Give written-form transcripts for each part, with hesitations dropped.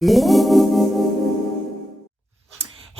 Hey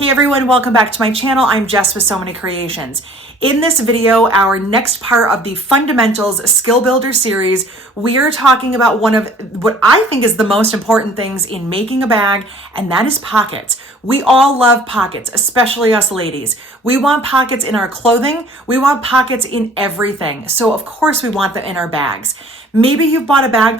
everyone, welcome back to my channel. I'm Jess with So Many Creations. In this video, our next part of the Fundamentals Skill Builder series, we are talking about one of what I think is the most important things in making a bag, and that is pockets. We all love pockets, especially us ladies. We want pockets in our clothing. We want pockets in everything. So of course we want them in our bags. Maybe you've bought a bag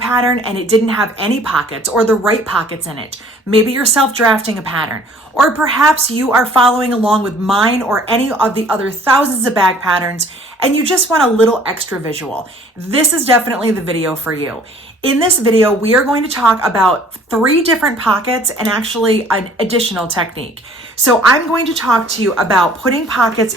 pattern and it didn't have any pockets or the right pockets in it. Maybe you're self-drafting a pattern, or perhaps you are following along with mine or any of the other thousands of bag patterns and you just want a little extra visual. This is definitely the video for you. In this video, we are going to talk about 3 different pockets and actually an additional technique. So I'm going to talk to you about putting pockets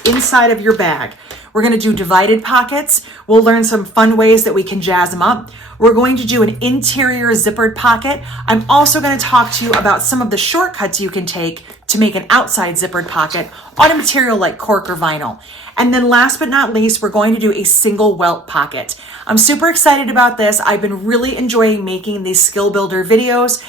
inside of your bag. We're going to do divided pockets. We'll learn some fun ways that we can jazz them up. We're going to do an interior zippered pocket. I'm also going to talk to you about some of the shortcuts you can take to make an outside zippered pocket on a material like cork or vinyl. And then last but not least, we're going to do a single welt pocket. I'm super excited about this. I've been really enjoying making these skill builder videos.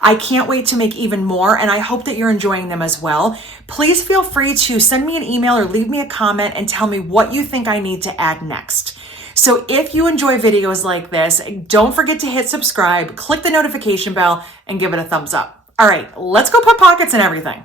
I can't wait to make even more, and I hope that you're enjoying them as well. Please feel free to send me an email or leave me a comment and tell me what you think I need to add next. So if you enjoy videos like this, don't forget to hit subscribe, click the notification bell, and give it a thumbs up. All right, let's go put pockets in everything.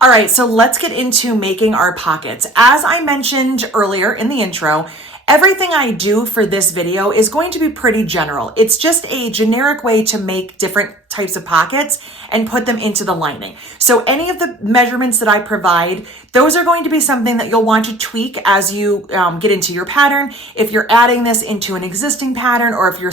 All right, so let's get into making our pockets. As I mentioned earlier in the intro, everything I do for this video is going to be pretty general. It's just a generic way to make different types of pockets and put them into the lining. So any of the measurements that I provide, those are going to be something that you'll want to tweak as you get into your pattern. If you're adding this into an existing pattern or if you're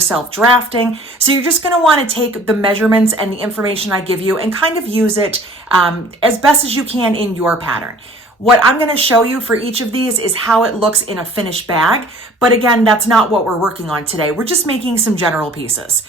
self-drafting. So you're just going to want to take the measurements and the information I give you and kind of use it as best as you can in your pattern. What I'm going to show you for each of these is how it looks in a finished bag. But again, that's not what we're working on today. We're just making some general pieces.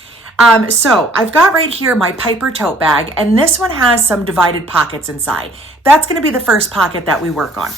So I've got right here my Piper tote bag, and this one has some divided pockets inside. That's going to be the first pocket that we work on.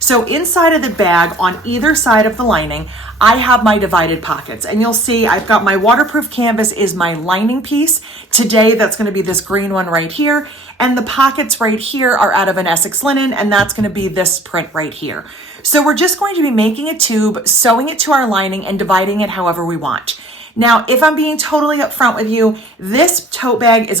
So inside of the bag, on either side of the lining, I have my divided pockets, and you'll see I've got my waterproof canvas is my lining piece. Today, that's going to be this green one right here, and the pockets right here are out of an Essex linen, and that's going to be this print right here. So we're just going to be making a tube, sewing it to our lining, and dividing it however we want. Now, if I'm being totally upfront with you, this tote bag is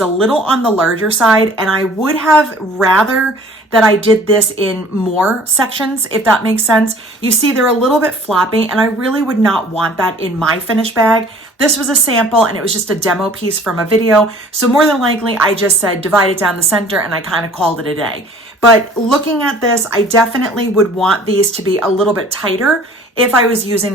a little on the larger side, and I would have rather that I did this in more sections, if that makes sense. You see, they're a little bit floppy, and I really would not want that in my finished bag. This was a sample, and it was just a demo piece from a video, so more than likely, I just said divide it down the center, and I kind of called it a day. But looking at this, I definitely would want these to be a little bit tighter if I was using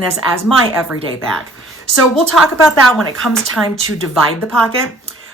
this as my everyday bag. So we'll talk about that when it comes time to divide the pocket.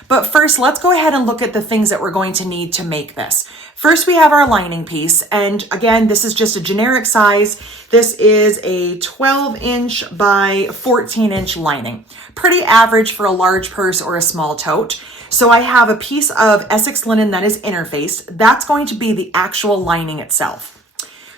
But first, let's go ahead and look at the things that we're going to need to make this. First, we have our lining piece. And again, this is just a generic size. This is a 12-inch by 14-inch lining. Pretty average for a large purse or a small tote. So I have a piece of Essex linen that is interfaced. That's going to be the actual lining itself.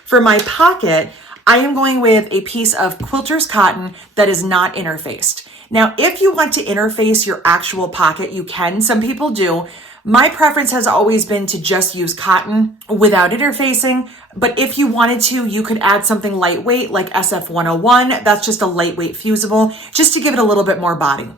For my pocket, I am going with a piece of quilter's cotton that is not interfaced. Now, if you want to interface your actual pocket, you can. Some people do. My preference has always been to just use cotton without interfacing. But if you wanted to, you could add something lightweight like SF101. That's just a lightweight fusible, just to give it a little bit more body.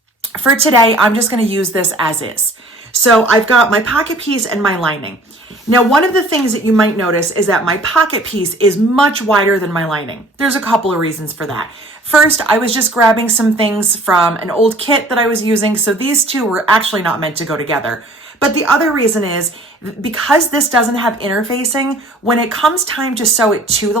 For today, I'm just going to use this as is. So I've got my pocket piece and my lining. Now, one of the things that you might notice is that my pocket piece is much wider than my lining. There's a couple of reasons for that. First, I was just grabbing some things from an old kit that I was using, so these two were actually not meant to go together. But the other reason is because this doesn't have interfacing, when it comes time to sew it to the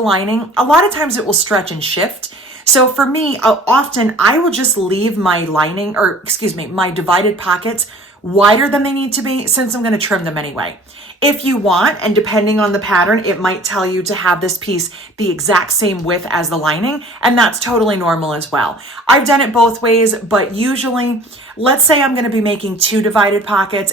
lining, a lot of times it will stretch and shift. So for me, often I will just leave my lining, or excuse me, my divided pockets wider than they need to be since I'm going to trim them anyway. If you want, and depending on the pattern, it might tell you to have this piece the exact same width as the lining, and that's totally normal as well. I've done it both ways, but usually, let's say I'm going to be making 2 divided pockets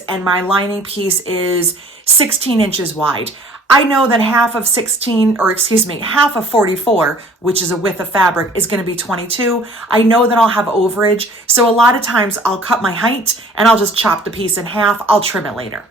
and my lining piece is 16 inches wide. I know that half of 16, or excuse me, half of 44, which is a width of fabric, is going to be 22. I know that I'll have overage. So a lot of times I'll cut my height and I'll just chop the piece in half. I'll trim it later.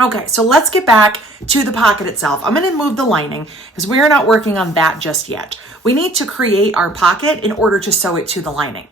Okay, so let's get back to the pocket itself. I'm going to move the lining because we're not working on that just yet. We need to create our pocket in order to sew it to the lining.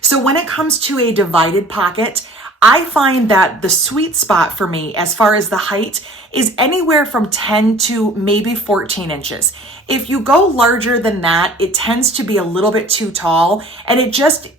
So when it comes to a divided pocket, I find that the sweet spot for me as far as the height is anywhere from 10 to maybe 14 inches. If you go larger than that, it tends to be a little bit too tall and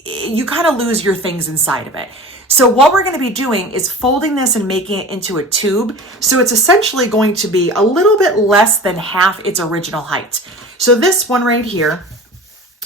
you kind of lose your things inside of it. So what we're going to be doing is folding this and making it into a tube. So it's essentially going to be a little bit less than half its original height. So this one right here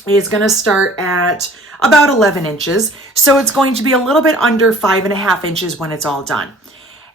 is going to start at about 11 inches. So it's going to be a little bit under 5.5 inches when it's all done.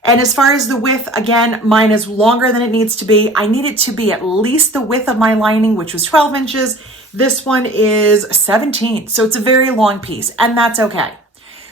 And as far as the width, again, mine is longer than it needs to be. I need it to be at least the width of my lining, which was 12 inches. This one is 17. So it's a very long piece, and that's okay.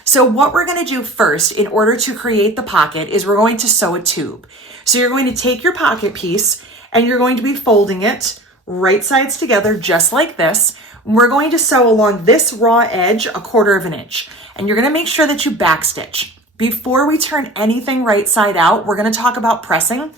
So what we're going to do first in order to create the pocket is we're going to sew a tube. So you're going to take your pocket piece and you're going to be folding it right sides together just like this. We're going to sew along this raw edge 1/4 inch, and you're going to make sure that you backstitch. Before we turn anything right side out, we're going to talk about pressing.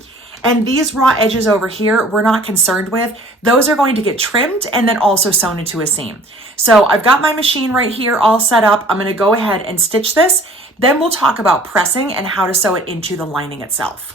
And these raw edges over here, we're not concerned with. Those are going to get trimmed and then also sewn into a seam. So I've got my machine right here all set up. I'm going to go ahead and stitch this. Then we'll talk about pressing and how to sew it into the lining itself.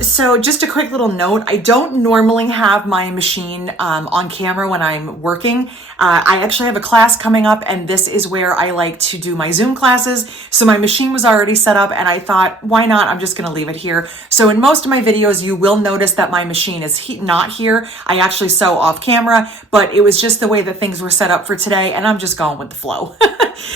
So just a quick little note, I don't normally have my machine on camera when I'm working. I actually have a class coming up and this is where I like to do my Zoom classes. So my machine was already set up and I thought, why not? I'm just gonna leave it here. So in most of my videos, you will notice that my machine is not here. I actually sew off camera, but it was just the way that things were set up for today and I'm just going with the flow.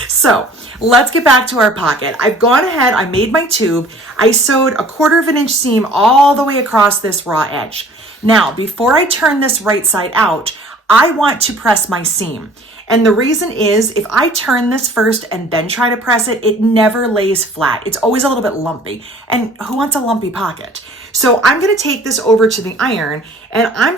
So let's get back to our pocket. I've gone ahead, I made my tube. I sewed 1/4 inch seam all the way across this raw edge. Now, before I turn this right side out, I want to press my seam. And the reason is if I turn this first and then try to press it, it never lays flat. It's always a little bit lumpy. And who wants a lumpy pocket? So I'm going to take this over to the iron and I'm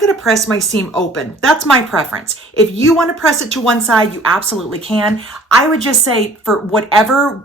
going to press my seam open. That's my preference. If you want to press it to one side, you absolutely can. I would just say for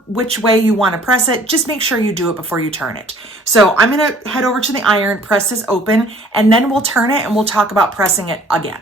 which way you want to press it, just make sure you do it before you turn it. So I'm going to head over to the iron, press this open, and then we'll turn it and we'll talk about pressing it again.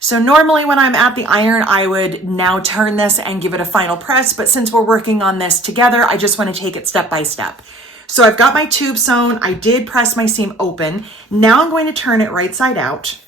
So normally when I'm at the iron, I would now turn this and give it a final press, but since we're working on this together, I just want to take it step by step. So I've got my tube sewn, I did press my seam open. Now I'm going to turn it right side out.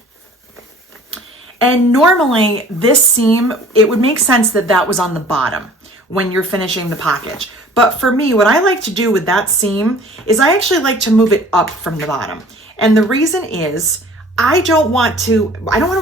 And normally this seam, it would make sense that that was on the bottom when you're finishing the pocket. But for me, what I like to do with that seam is I actually like to move it up from the bottom. And the reason is, I don't want to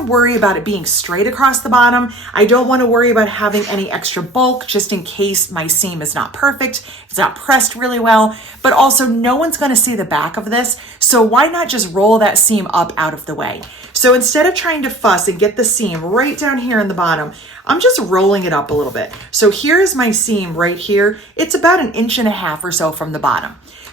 worry about it being straight across the bottom. I don't want to worry about having any extra bulk just in case my seam is not perfect, it's not pressed really well, but also no one's going to see the back of this. So why not just roll that seam up out of the way? So instead of trying to fuss and get the seam right down here in the bottom, I'm just rolling it up a little bit. So here's my seam right here. It's about 1.5 inches or so from the bottom.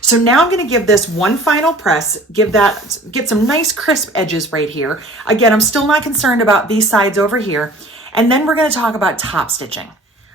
So now I'm going to give this one final press, get some nice crisp edges right here. Again, I'm still not concerned about these sides over here. And then we're going to talk about top stitching.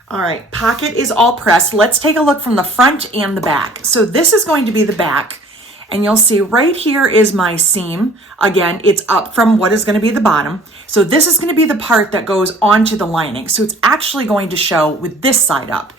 All right, pocket is all pressed. Let's take a look from the front and the back. So this is going to be the back. And you'll see right here is my seam. Again, it's up from what is going to be the bottom. So this is going to be the part that goes onto the lining. So it's actually going to show with this side up.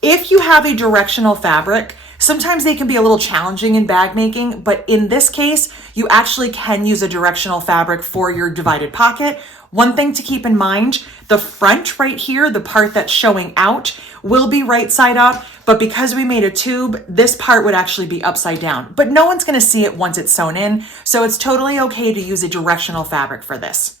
If you have a directional fabric, sometimes they can be a little challenging in bag making, but in this case, you actually can use a directional fabric for your divided pocket. One thing to keep in mind, the front right here, the part that's showing out, will be right side up, but because we made a tube, this part would actually be upside down. But no one's gonna see it once it's sewn in, so it's totally okay to use a directional fabric for this.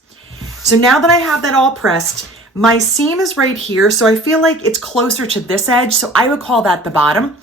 So now that I have that all pressed, my seam is right here, so I feel like it's closer to this edge, so I would call that the bottom.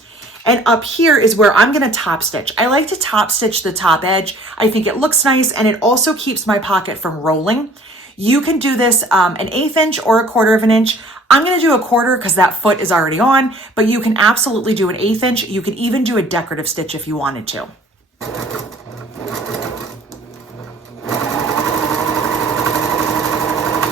And up here is where I'm gonna top stitch. I like to top stitch the top edge. I think it looks nice and it also keeps my pocket from rolling. You can do this an 1/8 inch or a 1/4 of an inch. I'm gonna do a 1/4 because that foot is already on, but you can absolutely do an 1/8 inch. You can even do a decorative stitch if you wanted to.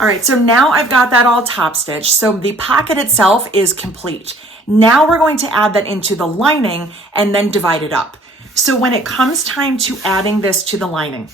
All right, so now I've got that all top stitched. So the pocket itself is complete. Now we're going to add that into the lining and then divide it up. So when it comes time to adding this to the lining,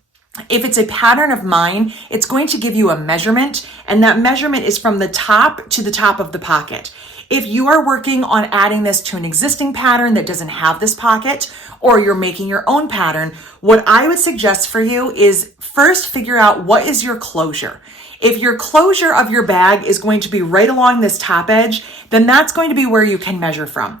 if it's a pattern of mine, it's going to give you a measurement, and that measurement is from the top to the top of the pocket. If you are working on adding this to an existing pattern that doesn't have this pocket, or you're making your own pattern, what I would suggest for you is first figure out what is your closure. If your closure of your bag is going to be right along this top edge, then that's going to be where you can measure from.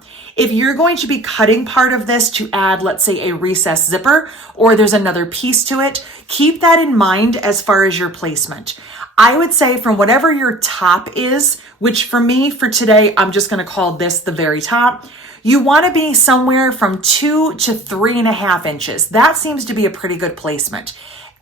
If you're going to be cutting part of this to add, let's say, a recessed zipper, or there's another piece to it, keep that in mind as far as your placement. I would say from whatever your top is, which for me, for today, I'm just gonna call this the very top, you wanna be somewhere from 2 to 3.5 inches. That seems to be a pretty good placement.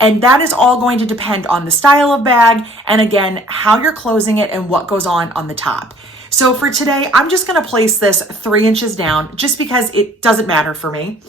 And that is all going to depend on the style of bag and again, how you're closing it and what goes on the top. So for today, I'm just gonna place this 3 inches down just because it doesn't matter for me.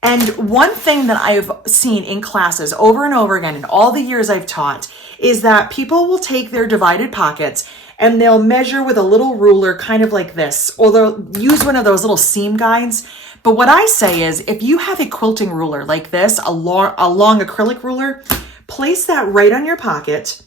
And one thing that I've seen in classes over and over again in all the years I've taught is that people will take their divided pockets and they'll measure with a little ruler kind of like this, or they'll use one of those little seam guides. But what I say is if you have a quilting ruler like this, a long acrylic ruler, place that right on your pocket,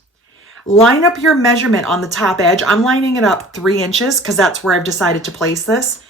line up your measurement on the top edge. I'm lining it up 3 inches because that's where I've decided to place this.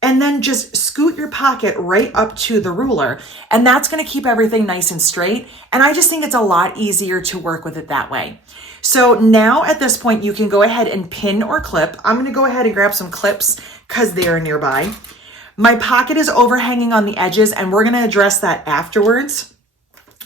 And then just scoot your pocket right up to the ruler. And that's gonna keep everything nice and straight. And I just think it's a lot easier to work with it that way. So now at this point, you can go ahead and pin or clip. I'm gonna go ahead and grab some clips because they are nearby. My pocket is overhanging on the edges and we're gonna address that afterwards.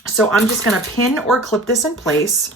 So I'm just gonna pin or clip this in place,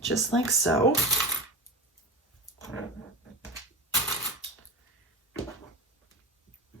just like so.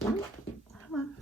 Come on.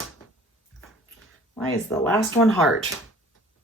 Why is the last one hard?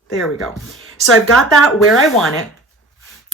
There we go. So I've got that where I want it.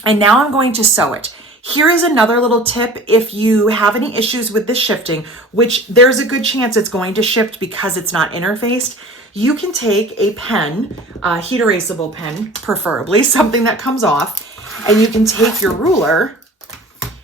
And now I'm going to sew it. Here is another little tip. If you have any issues with this shifting, which there's a good chance it's going to shift because it's not interfaced, you can take a pen, a heat erasable pen, preferably something that comes off, and you can take your ruler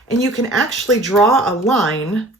and you can actually draw a line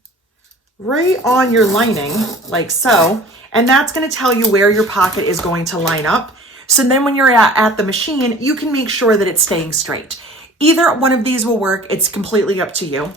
right on your lining like so. And that's going to tell you where your pocket is going to line up. So then when you're at the machine, you can make sure that it's staying straight. Either one of these will work. It's completely up to you.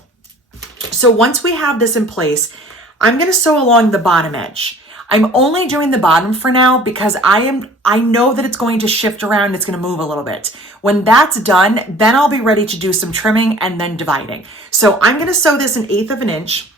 So once we have this in place, I'm going to sew along the bottom edge. I'm only doing the bottom for now because I know that it's going to shift around. It's going to move a little bit. When that's done, then I'll be ready to do some trimming and then dividing. So I'm going to sew this 1/8 of an inch.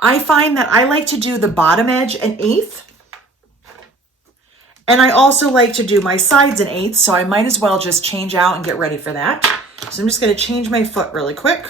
I find that I like to do the bottom edge 1/8. And I also like to do my sides 1/8, so I might as well just change out and get ready for that. So I'm just gonna change my foot really quick.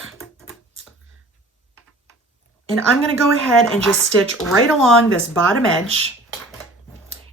And I'm gonna go ahead and just stitch right along this bottom edge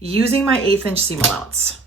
using my 1/8 inch seam allowance.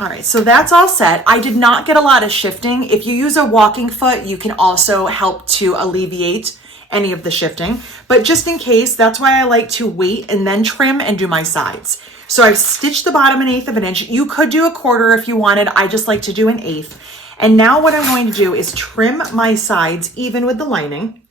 All right, so that's all set. I did not get a lot of shifting. If you use a walking foot, you can also help to alleviate any of the shifting. But just in case, that's why I like to wait and then trim and do my sides. So I've stitched the bottom 1/8 of an inch. You could do a 1/4 if you wanted. I just like to do 1/8. And now what I'm going to do is trim my sides even with the lining,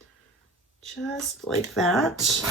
just like that.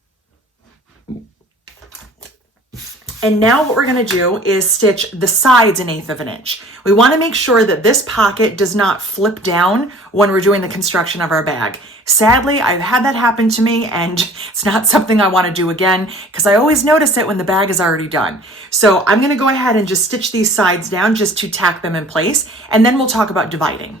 And now what we're gonna do is stitch the sides 1/8 of an inch. We wanna make sure that this pocket does not flip down when we're doing the construction of our bag. Sadly, I've had that happen to me and it's not something I wanna do again because I always notice it when the bag is already done. So I'm gonna go ahead and just stitch these sides down just to tack them in place, and then we'll talk about dividing.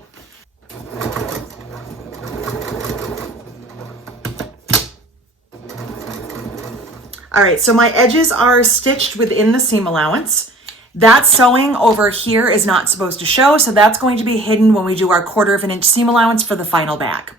All right, so my edges are stitched within the seam allowance. That sewing over here is not supposed to show, so that's going to be hidden when we do our 1/4 inch seam allowance for the final bag.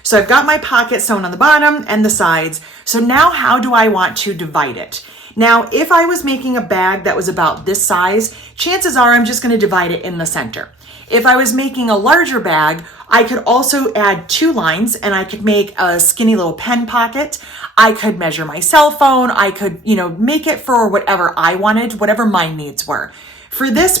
So I've got my pocket sewn on the bottom and the sides. So now how do I want to divide it? Now, if I was making a bag that was about this size, chances are I'm just going to divide it in the center. If I was making a larger bag, I could also add 2 lines and I could make a skinny little pen pocket. I could measure my cell phone. I could, make it for whatever I wanted, whatever my needs were. For this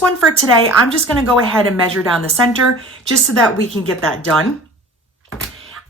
one for today, I'm just going to go ahead and measure down the center just so that we can get that done.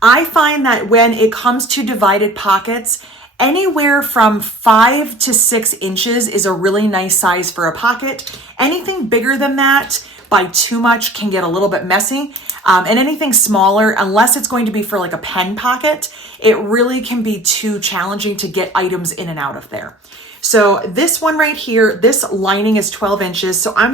I find that when it comes to divided pockets, anywhere from 5 to 6 inches is a really nice size for a pocket. Anything bigger than that by too much can get a little bit messy. And anything smaller, unless it's going to be for like a pen pocket, it really can be too challenging to get items in and out of there. So this one right here, this lining is 12 inches. So I'm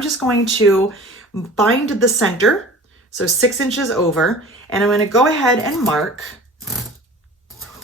just going to bind the center, so 6 inches over, and I'm going to go ahead and mark.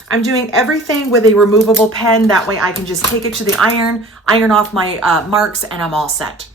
I'm doing everything with a removable pen. That way I can just take it to the iron off my marks, and I'm all set.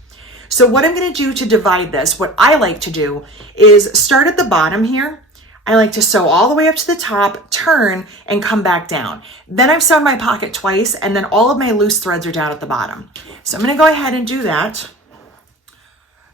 So what I'm going to do to divide this, what I like to do is start at the bottom here. I like to sew all the way up to the top, turn, and come back down. Then I've sewn my pocket twice, and then all of my loose threads are down at the bottom. So I'm going to go ahead and do that.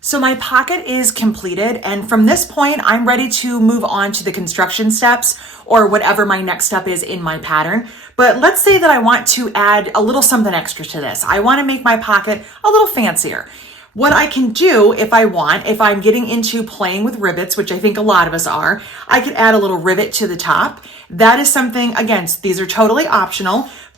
So my pocket is completed, and from this point, I'm ready to move on to the construction steps or whatever my next step is in my pattern. But let's say that I want to add a little something extra to this. I want to make my pocket a little fancier. What I can do if I'm getting into playing with rivets, which I think a lot of us are, I could add a little rivet to the top. That is something, again, these are totally optional,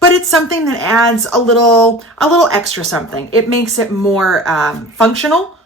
but it's something that adds a little extra something. It makes it more functional.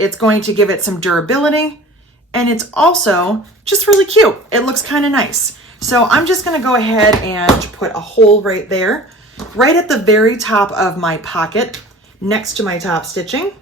It's going to give it some durability, and it's also just really cute. It looks kind of nice. So I'm just going to go ahead and put a hole right there, right at the very top of my pocket, next to my top stitching.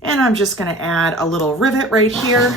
And I'm just going to add a little rivet right here.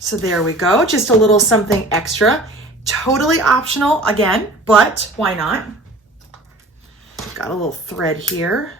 So there we go, just a little something extra. Totally optional again, but why not? Got a little thread here.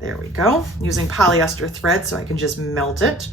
There we go, using polyester thread so I can just melt it.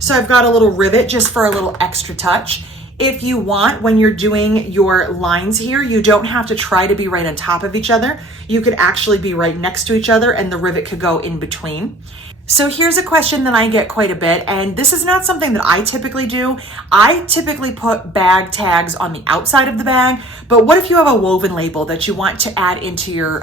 So I've got a little rivet just for a little extra touch. If you want, when you're doing your lines here, you don't have to try to be right on top of each other. You could actually be right next to each other and the rivet could go in between. So here's a question that I get quite a bit, and this is not something that I typically do. I typically put bag tags on the outside of the bag, but what if you have a woven label that you want to add into your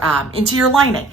lining?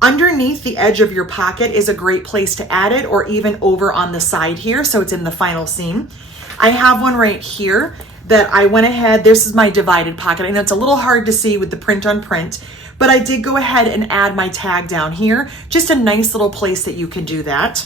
Underneath the edge of your pocket is a great place to add it, or even over on the side here, so it's in the final seam. I have one right here that I went ahead, this is my divided pocket. I know it's a little hard to see with the print on print, but I did go ahead and add my tag down here. Just a nice little place that you can do that.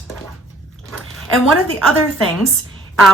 And one of the other things,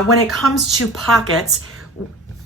when it comes to pockets,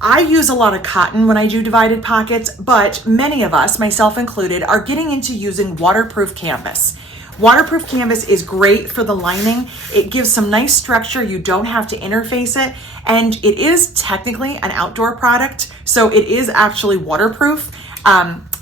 I use a lot of cotton when I do divided pockets, but many of us, myself included, are getting into using waterproof canvas. Waterproof canvas is great for the lining. It gives some nice structure. You don't have to interface it. And it is technically an outdoor product, so it is actually waterproof.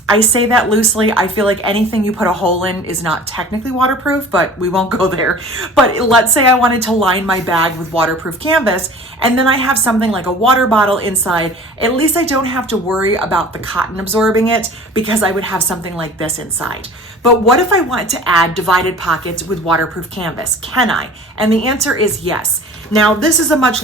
I say that loosely. I feel like anything you put a hole in is not technically waterproof, but we won't go there. But let's say I wanted to line my bag with waterproof canvas, and then I have something like a water bottle inside. At least I don't have to worry about the cotton absorbing it, because I would have something like this inside. But what if I want to add divided pockets with waterproof canvas? Can I? And the answer is yes. Now, this is a much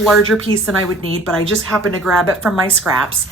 larger piece than I would need, but I just happened to grab it from my scraps.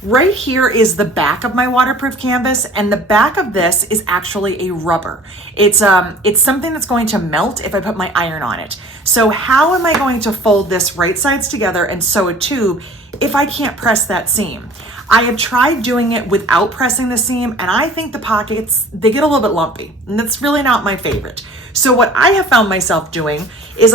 Right here is the back of my waterproof canvas, and the back of this is actually a rubber. It's something that's going to melt if I put my iron on it. So how am I going to fold this right sides together and sew a tube if I can't press that seam? I have tried doing it without pressing the seam, and I think the pockets, they get a little bit lumpy, and that's really not my favorite. So what I have found myself doing is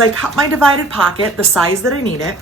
I cut my divided pocket the size that I need it,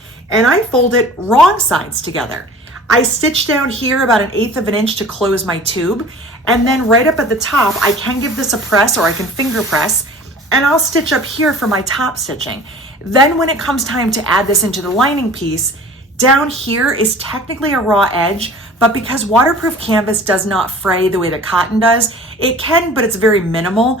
and I fold it wrong sides together. I stitch down here about 1/8 of an inch to close my tube, and then right up at the top, I can give this a press, or I can finger press, and I'll stitch up here for my top stitching. Then when it comes time to add this into the lining piece, down here is technically a raw edge, but because waterproof canvas does not fray the way that cotton does, it can, but it's very minimal.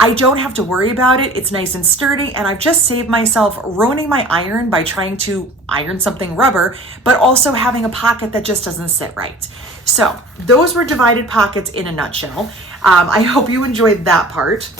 I don't have to worry about it. It's nice and sturdy, and I've just saved myself ruining my iron by trying to iron something rubber, but also having a pocket that just doesn't sit right. So those were divided pockets in a nutshell. I hope you enjoyed that part.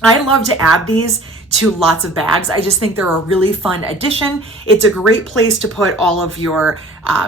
I love to add these to lots of bags. I just think they're a really fun addition. It's a great place to put all of your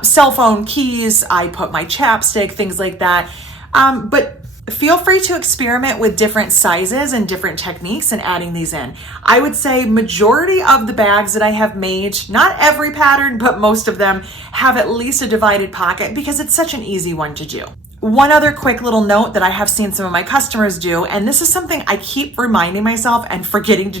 cell phone keys. I put my chapstick, things like that. But feel free to experiment with different sizes and different techniques and adding these in. I would say majority of the bags that I have made, not every pattern, but most of them have at least a divided pocket because it's such an easy one to do. One other quick little note that I have seen some of my customers do, and this is something I keep reminding myself and forgetting to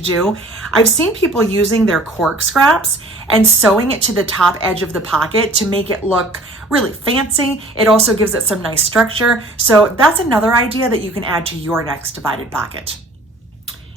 do. I've seen people using their cork scraps and sewing it to the top edge of the pocket to make it look really fancy. It also gives it some nice structure. So that's another idea that you can add to your next divided pocket.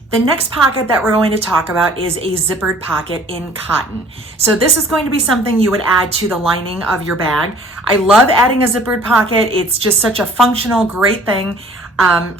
The next pocket that we're going to talk about is a zippered pocket in cotton. So this is going to be something you would add to the lining of your bag. I love adding a zippered pocket. It's just such a functional, great thing.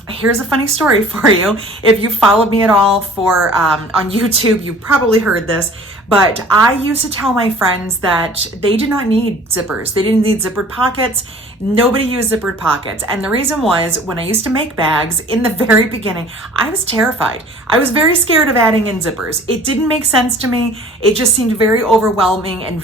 Here's a funny story for you. If you followed me at all on YouTube, you probably heard this, but I used to tell my friends that they did not need zippers. They didn't need zippered pockets. Nobody used zippered pockets. And the reason was when I used to make bags in the very beginning, I was terrified. I was very scared of adding in zippers. It didn't make sense to me. It just seemed very overwhelming and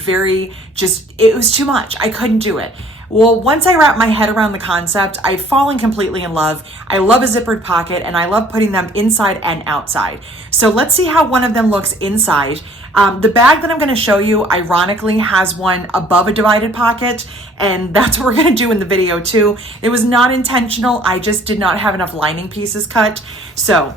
it was too much. I couldn't do it. Well, once I wrap my head around the concept, I've fallen completely in love. I love a zippered pocket and I love putting them inside and outside. So let's see how one of them looks inside. The bag that I'm going to show you, ironically, has one above a divided pocket, and that's what we're going to do in the video too. It was not intentional. I just did not have enough lining pieces cut. So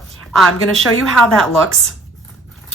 I'm going to show you how that looks.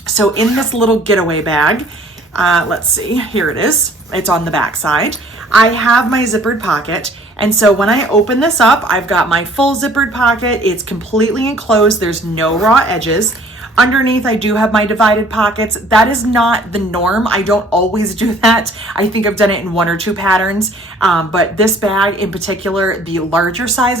So in this little getaway bag, let's see, here it is. It's on the back side. I have my zippered pocket, and so when I open this up, I've got my full zippered pocket. It's completely enclosed. There's no raw edges. Underneath, I do have my divided pockets. That is not the norm. I don't always do that. I think I've done it in one or two patterns, but this bag in particular, the larger size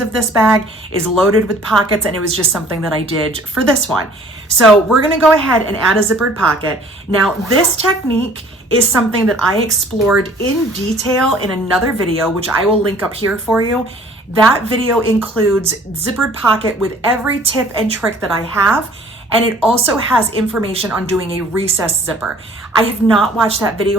of this bag is loaded with pockets, and it was just something that I did for this one. So we're gonna go ahead and add a zippered pocket. Now, this technique is something that I explored in detail in another video, which I will link up here for you. That video includes zippered pocket with every tip and trick that I have. And it also has information on doing a recessed zipper. I have not watched that video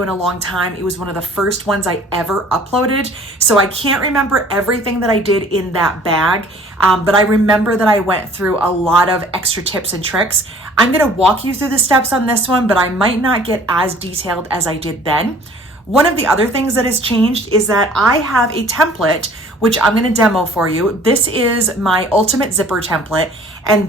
in a long time. It was one of the first ones I ever uploaded. So I can't remember everything that I did in that bag, but I remember that I went through a lot of extra tips and tricks. I'm gonna walk you through the steps on this one, but I might not get as detailed as I did then. One of the other things that has changed is that I have a template, which I'm gonna demo for you. This is my ultimate zipper template, and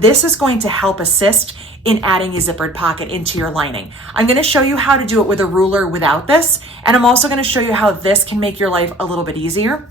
this is going to help assist in adding a zippered pocket into your lining. I'm gonna show you how to do it with a ruler without this, and I'm also gonna show you how this can make your life a little bit easier.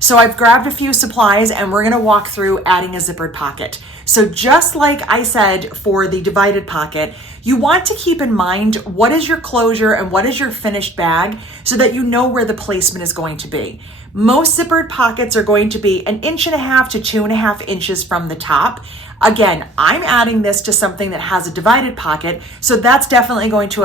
So I've grabbed a few supplies and we're gonna walk through adding a zippered pocket. So just like I said for the divided pocket, you want to keep in mind what is your closure and what is your finished bag so that you know where the placement is going to be. Most zippered pockets are going to be 1.5 to 2.5 inches from the top. Again, I'm adding this to something that has a divided pocket, so that's definitely going to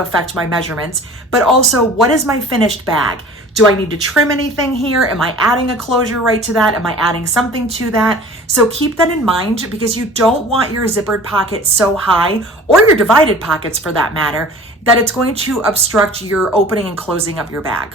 affect my measurements, but also what is my finished bag? Do I need to trim anything here? Am I adding a closure right to that? Am I adding something to that? So keep that in mind because you don't want your zippered pocket so high, or your divided pockets for that matter, that it's going to obstruct your opening and closing of your bag.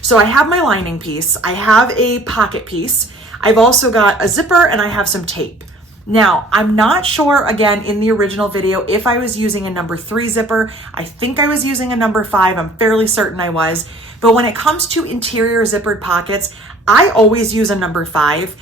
So I have my lining piece, I have a pocket piece, I've also got a zipper, and I have some tape. Now, I'm not sure, again, in the original video, if I was using a number 3 zipper. I think I was using a number 5. I'm fairly certain I was. But when it comes to interior zippered pockets, I always use a number 5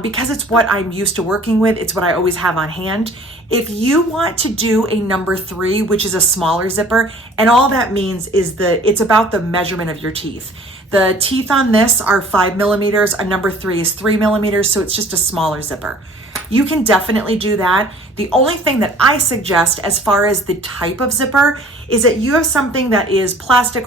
because it's what I'm used to working with. It's what I always have on hand. If you want to do a number 3, which is a smaller zipper, and all that means is it's about the measurement of your teeth. The teeth on this are 5 millimeters. A number 3 is 3 millimeters, so it's just a smaller zipper. you can definitely do that. The only thing that I suggest as far as the type of zipper is that you have something that is plastic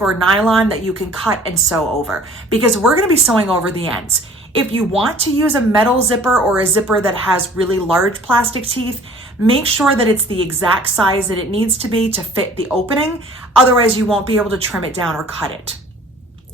or nylon that you can cut and sew over, because we're going to be sewing over the ends. If you want to use a metal zipper or a zipper that has really large plastic teeth, make sure that it's the exact size that it needs to be to fit the opening. Otherwise, you won't be able to trim it down or cut it.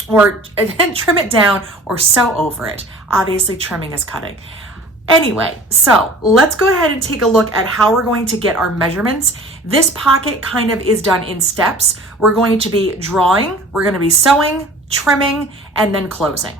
Or trim it down or sew over it. Obviously, trimming is cutting. Anyway, so let's go ahead and take a look at how we're going to get our measurements. This pocket kind of is done in steps. We're going to be drawing, we're going to be sewing, trimming, and then closing.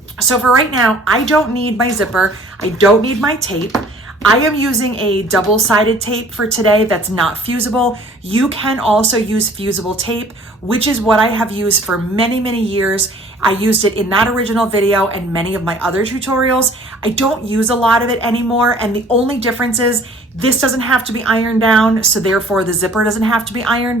So for right now, I don't need my zipper. I don't need my tape. I am using a double-sided tape for today that's not fusible. You can also use fusible tape, which is what I have used for many, many years. I used it in that original video and many of my other tutorials. I don't use a lot of it anymore, and the only difference is this doesn't have to be ironed down, so therefore the zipper doesn't have to be ironed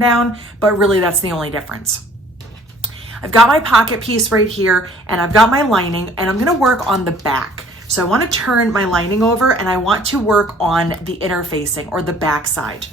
down, but really that's the only difference. I've got my pocket piece right here, and I've got my lining, and I'm gonna work on the back. So I want to turn my lining over and I want to work on the interfacing or the back side.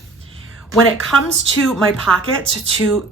When it comes to my pocket, to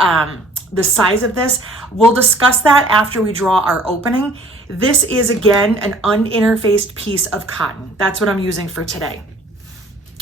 the size of this, we'll discuss that after we draw our opening. This is again an uninterfaced piece of cotton. That's what I'm using for today.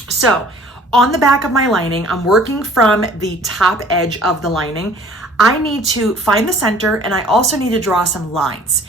So on the back of my lining, I'm working from the top edge of the lining. I need to find the center, and I also need to draw some lines.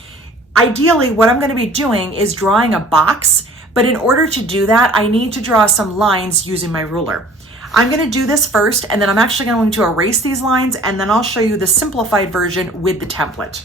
Ideally, what I'm going to be doing is drawing a box, but in order to do that, I need to draw some lines using my ruler. I'm going to do this first, and then I'm actually going to erase these lines, and then I'll show you the simplified version with the template.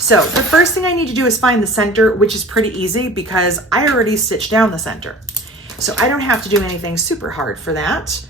So the first thing I need to do is find the center, which is pretty easy because I already stitched down the center. So I don't have to do anything super hard for that.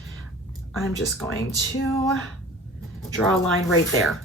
I'm just going to draw a line right there.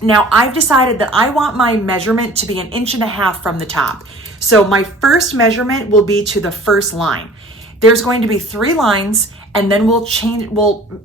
Now I've decided that I want my measurement to be 1.5 inches from the top. So my first measurement will be to the first line. There's going to be 3 lines, and then we'll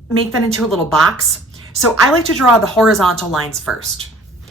make that into a little box. So I like to draw the horizontal lines first.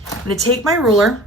I'm going to take my ruler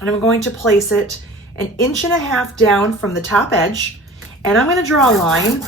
and I'm going to place it 1.5 inches down from the top edge. And I'm going to draw a line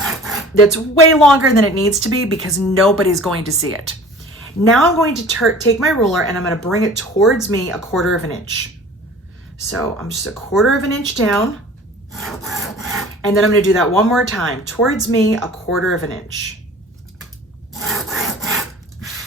that's way longer than it needs to be because nobody's going to see it. Now I'm going to take my ruler and I'm going to bring it towards me 1/4 inch. So I'm just 1/4 inch down. And then I'm going to do that one more time. Towards me 1/4 inch.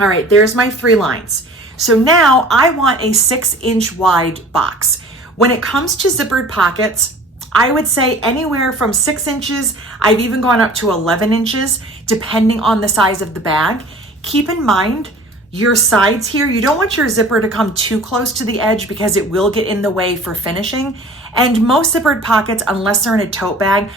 All right, there's my 3 lines. So now I want a 6-inch wide box. When it comes to zippered pockets, I would say anywhere from 6 inches. I've even gone up to 11 inches, depending on the size of the bag. Keep in mind your sides here. You don't want your zipper to come too close to the edge because it will get in the way for finishing. And most zippered pockets, unless they're in a tote bag,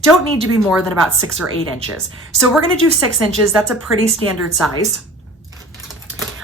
don't need to be more than about 6 or 8 inches. So we're going to do 6 inches. That's a pretty standard size.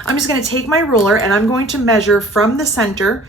I'm just going to take my ruler and I'm going to measure from the center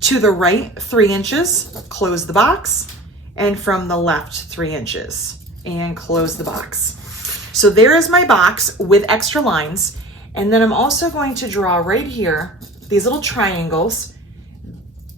to the right 3 inches, close the box, and from the left 3 inches and close the box. So there is my box with extra lines. And then I'm also going to draw right here these little triangles.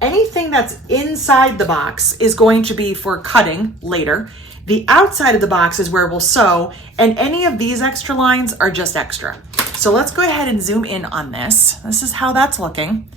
Anything that's inside the box is going to be for cutting later. The outside of the box is where we'll sew, and any of these extra lines are just extra. So let's go ahead and zoom in on this. This is how that's looking.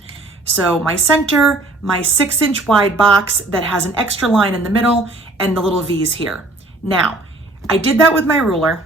So my center, my 6-inch wide box that has an extra line in the middle, and the little V's here. Now, I did that with my ruler,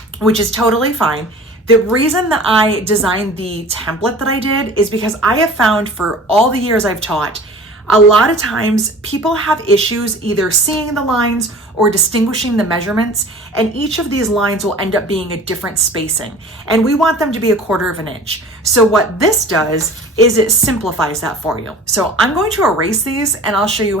which is totally fine. The reason that I designed the template that I did is because I have found for all the years I've taught, a lot of times people have issues either seeing the lines or distinguishing the measurements, and each of these lines will end up being a different spacing, and we want them to be 1/4 inch. So what this does is it simplifies that for you. So I'm going to erase these and I'll show you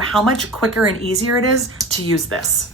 how much quicker and easier it is to use this.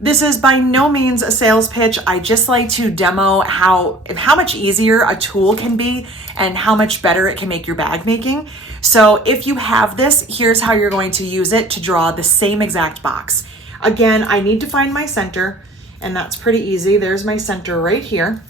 This is by no means a sales pitch. I just like to demo how much easier a tool can be and how much better it can make your bag making. So if you have this, here's how you're going to use it to draw the same exact box. Again, I need to find my center, and that's pretty easy. There's my center right here.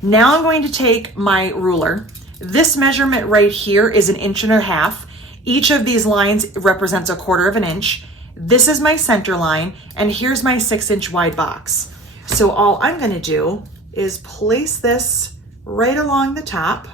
Now I'm going to take my ruler. This measurement right here is 1.5 inches. Each of these lines represents 1/4 inch. This is my center line, and here's my 6-inch wide box. So all I'm gonna do is place this right along the top,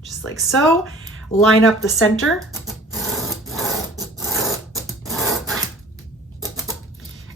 just like so, line up the center,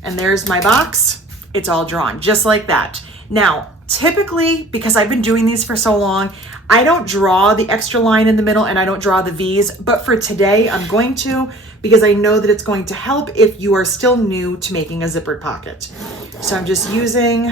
and there's my box. It's all drawn, just like that. Now, typically, because I've been doing these for so long, I don't draw the extra line in the middle and I don't draw the V's, but for today, I'm going to, because I know that it's going to help if you are still new to making a zippered pocket. So I'm just using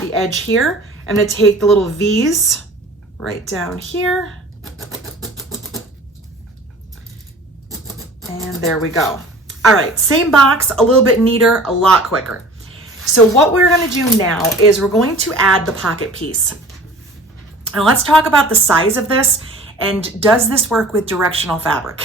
the edge here. I'm gonna take the little V's right down here. And there we go. All right, same box, a little bit neater, a lot quicker. So what we're gonna do now is we're going to add the pocket piece. Now let's talk about the size of this and does this work with directional fabric?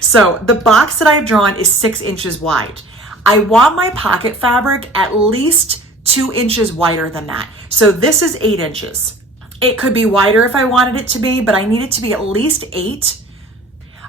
So the box that I've drawn is 6 inches wide. I want my pocket fabric at least 2 inches wider than that. So this is 8 inches. It could be wider if I wanted it to be, but I need it to be at least 8.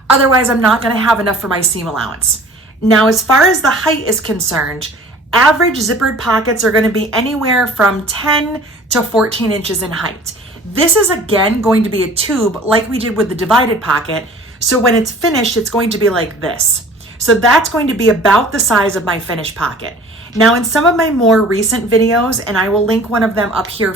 Otherwise, I'm not gonna have enough for my seam allowance. Now, as far as the height is concerned, average zippered pockets are gonna be anywhere from 10 to 14 inches in height. This is again going to be a tube like we did with the divided pocket. So when it's finished, it's going to be like this. So that's going to be about the size of my finished pocket. Now in some of my more recent videos, and I will link one of them up here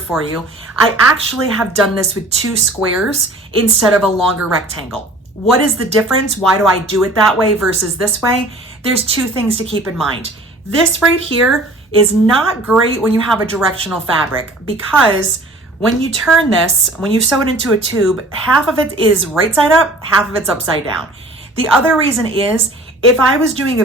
for you, I actually have done this with 2 squares instead of a longer rectangle. What is the difference? Why do I do it that way versus this way? There's 2 things to keep in mind. This right here is not great when you have a directional fabric because when you turn this, when you sew it into a tube, half of it is right side up, half of it's upside down. The other reason is if I was doing a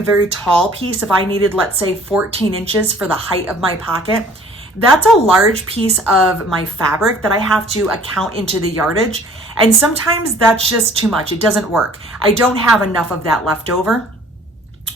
very tall piece, if I needed, let's say 14 inches for the height of my pocket, that's a large piece of my fabric that I have to account into the yardage. And sometimes that's just too much. It doesn't work. I don't have enough of that left over.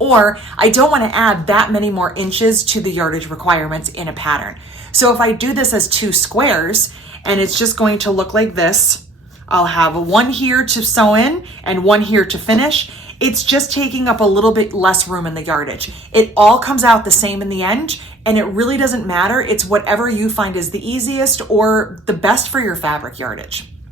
Or I don't want to add that many more inches to the yardage requirements in a pattern. So if I do this as 2 squares and it's just going to look like this, I'll have one here to sew in and one here to finish. It's just taking up a little bit less room in the yardage. It all comes out the same in the end, and it really doesn't matter. It's whatever you find is the easiest or the best for your fabric yardage.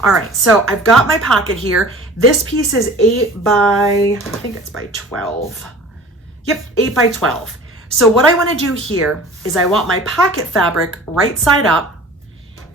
All right, so I've got my pocket here. This piece is 8 by, I think it's by 12. Yep, 8 by 12. So what I want to do here is I want my pocket fabric right side up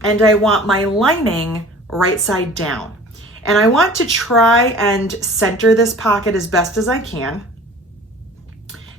and I want my lining right side down. And I want to try and center this pocket as best as I can,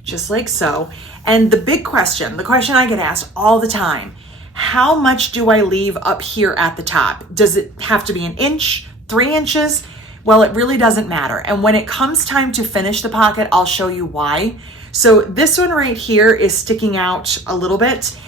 just like so. And the big question, the question I get asked all the time, how much do I leave up here at the top? Does it have to be 1 inch, 3 inches? Well, it really doesn't matter. And when it comes time to finish the pocket, I'll show you why. So this one right here is sticking out a little bit.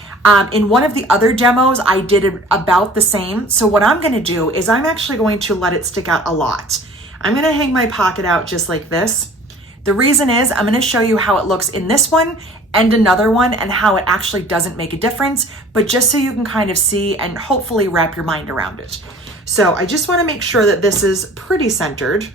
In one of the other demos, I did it about the same. So what I'm gonna do is I'm actually going to let it stick out a lot. I'm gonna hang my pocket out just like this. The reason is I'm gonna show you how it looks in this one and another one and how it actually doesn't make a difference, but just so you can kind of see and hopefully wrap your mind around it. So I just wanna make sure that this is pretty centered.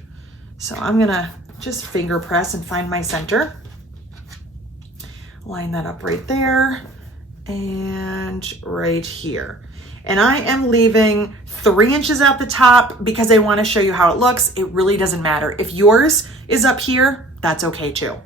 So I'm gonna just finger press and find my center. Line that up right there and right here. And I am leaving 3 inches at the top because I want to show you how it looks. It really doesn't matter. If yours is up here, that's okay too.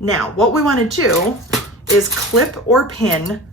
Now, what we want to do is clip or pin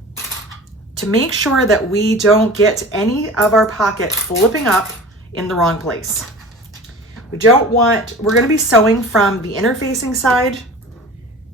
to make sure that we don't get any of our pocket flipping up in the wrong place. We're going to be sewing from the interfacing side.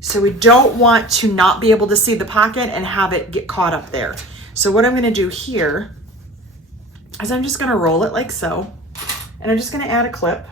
So we don't want to not be able to see the pocket and have it get caught up there. So what I'm gonna do here is I'm just gonna roll it like so, and I'm just gonna add a clip.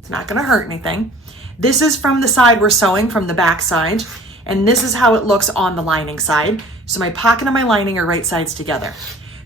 It's not gonna hurt anything. This is from the side we're sewing, from the back side, and this is how it looks on the lining side. So my pocket and my lining are right sides together.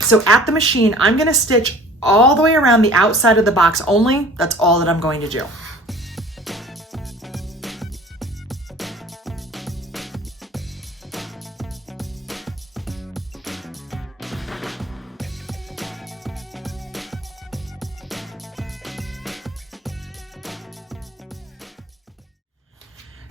So at the machine, I'm gonna stitch all the way around the outside of the box only. That's all that I'm going to do.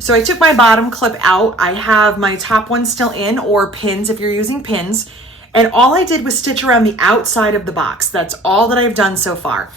So I took my bottom clip out. I have my top one still in, or pins if you're using pins. And all I did was stitch around the outside of the box. That's all that I've done so far.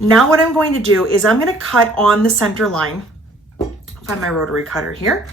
Now what I'm going to do is I'm going to cut on the center line. Find my rotary cutter here.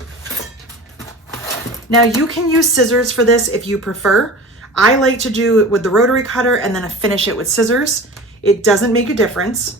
Now you can use scissors for this if you prefer. I like to do it with the rotary cutter and then finish it with scissors. It doesn't make a difference.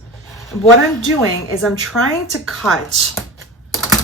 What I'm doing is I'm trying to cut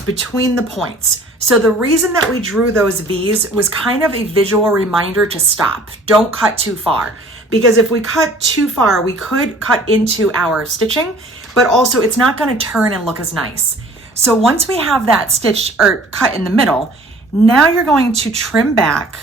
between the points. So the reason that we drew those V's was kind of a visual reminder to stop. Don't cut too far. Because if we cut too far, we could cut into our stitching, but also it's not going to turn and look as nice. So once we have that stitched or cut in the middle, now you're going to trim back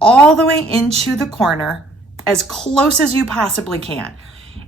all the way into the corner as close as you possibly can.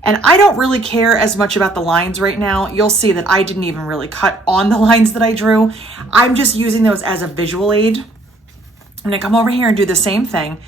And I don't really care as much about the lines right now. You'll see that I didn't even really cut on the lines that I drew. I'm just using those as a visual aid. I'm gonna come over here and do the same thing.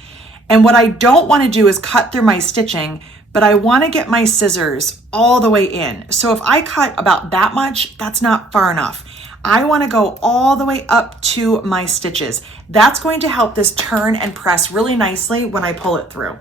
And what I don't wanna do is cut through my stitching, but I wanna get my scissors all the way in. So if I cut about that much, that's not far enough. I wanna go all the way up to my stitches. That's going to help this turn and press really nicely when I pull it through.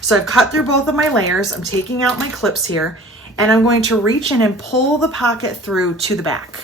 So I've cut through both of my layers. I'm taking out my clips here, and I'm going to reach in and pull the pocket through to the back,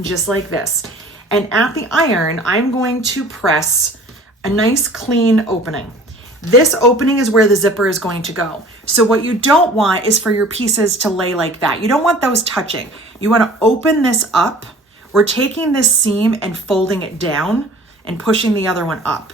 just like this. And at the iron, I'm going to press a nice clean opening. This opening is where the zipper is going to go. So what you don't want is for your pieces to lay like that. You don't want those touching. You want to open this up. We're taking this seam and folding it down and pushing the other one up.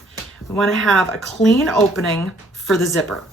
We want to have a clean opening for the zipper.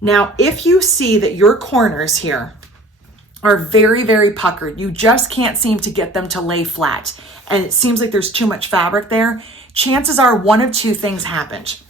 Now, if you see that your corners here are very, very puckered, you just can't seem to get them to lay flat, and it seems like there's too much fabric there, chances are one of two things happened.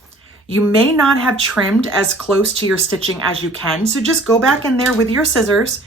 You may not have trimmed as close to your stitching as you can, so just go back in there with your scissors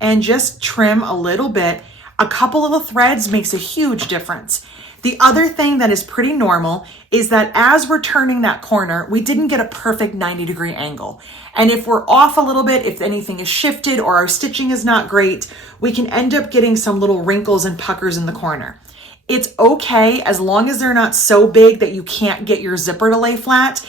and just trim a little bit. A couple little threads makes a huge difference. The other thing that is pretty normal is that as we're turning that corner, we didn't get a perfect 90-degree angle. And if we're off a little bit, if anything is shifted or our stitching is not great, we can end up getting some little wrinkles and puckers in the corner. It's okay as long as they're not so big that you can't get your zipper to lay flat.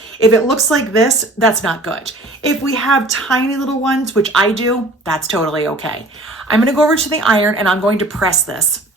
If it looks like this, that's not good. If we have tiny little ones, which I do, that's totally okay. I'm gonna go over to the iron and I'm going to press this.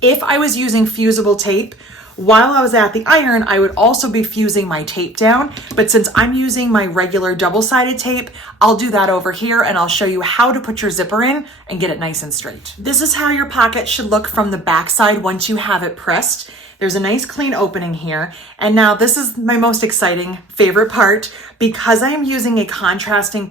If I was using fusible tape, while I was at the iron, I would also be fusing my tape down. But since I'm using my regular double-sided tape, I'll do that over here and I'll show you how to put your zipper in and get it nice and straight. This is how your pocket should look from the back side once you have it pressed. There's a nice clean opening here. And now this is my most exciting favorite part. Because I am using a contrasting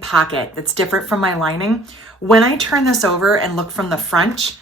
pocket that's different from my lining, when I turn this over and look from the front,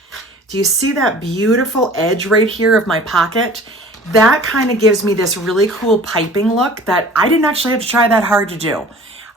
do you see that beautiful edge right here of my pocket? That kind of gives me this really cool piping look that I didn't actually have to try that hard to do.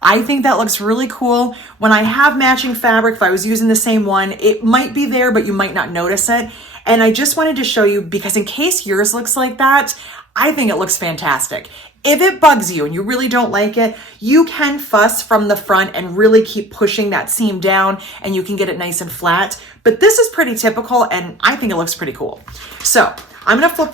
I think that looks really cool. When I have matching fabric, if I was using the same one, it might be there, but you might not notice it. And I just wanted to show you because in case yours looks like that, I think it looks fantastic. If it bugs you and you really don't like it, you can fuss from the front and really keep pushing that seam down and you can get it nice and flat. But this is pretty typical and I think it looks pretty cool. So I'm gonna flip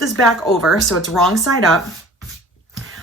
this back over so it's wrong side up.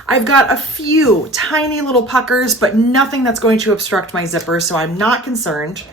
I've got a few tiny little puckers, but nothing that's going to obstruct my zipper, so I'm not concerned.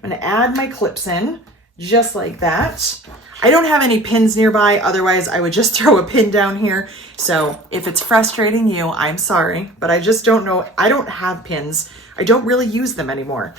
I'm gonna add my clips in just like that. I don't have any pins nearby, otherwise I would just throw a pin down here. So if it's frustrating you, I'm sorry, but I just don't know. I don't have pins. I don't really use them anymore.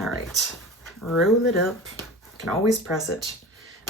All right, roll it up. You can always press it.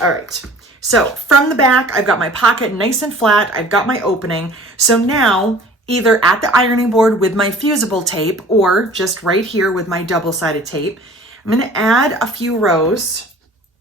All right, so from the back, I've got my pocket nice and flat. I've got my opening. So now either at the ironing board with my fusible tape or just right here with my double-sided tape, I'm gonna add a few rows,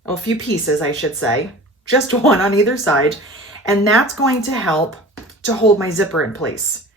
a few pieces, I should say, just one on either side. And that's going to help to hold my zipper in place.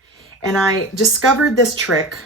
And I discovered this trick.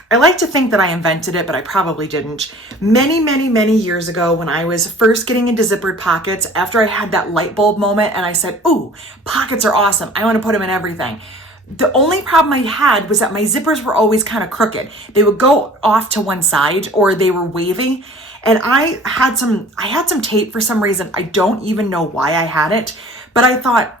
I like to think that I invented it, but I probably didn't. Many, many, many years ago when I was first getting into zippered pockets, after I had that light bulb moment and I said, ooh, pockets are awesome. I want to put them in everything. The only problem I had was that my zippers were always kind of crooked. They would go off to one side or they were wavy. And I had some tape for some reason. I don't even know why I had it, but I thought,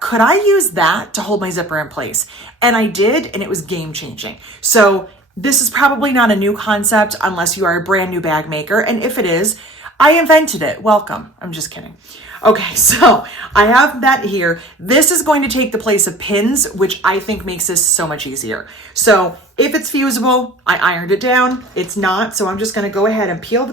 could I use that to hold my zipper in place? And I did, and it was game changing. So this is probably not a new concept unless you are a brand new bag maker. And if it is, I invented it. Welcome. I'm just kidding. Okay, so I have that here. This is going to take the place of pins, which I think makes this so much easier. So if it's fusible, I ironed it down. It's not, so I'm just going to go ahead and peel the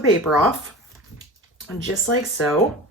paper off, and just like so.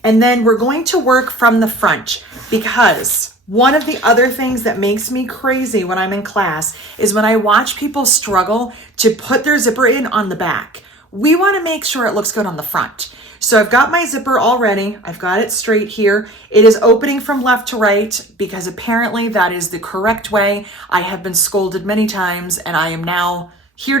And then we're going to work from the front, because one of the other things that makes me crazy when I'm in class is when I watch people struggle to put their zipper in on the back. We want to make sure it looks good on the front. So I've got my zipper all ready. I've got it straight here. It is opening from left to right because apparently that is the correct way. I have been scolded many times, and I am now here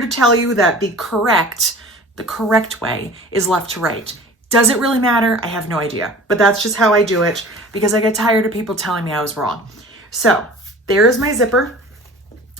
to tell you that the correct way is left to right. Does it really matter? I have no idea, but that's just how I do it because I get tired of people telling me I was wrong. So there's my zipper.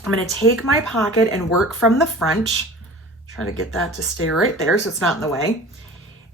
I'm going to take my pocket and work from the front. Try to get that to stay right there so it's not in the way.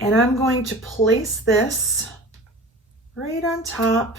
And I'm going to place this right on top,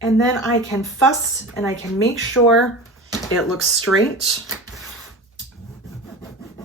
and then I can fuss and I can make sure it looks straight.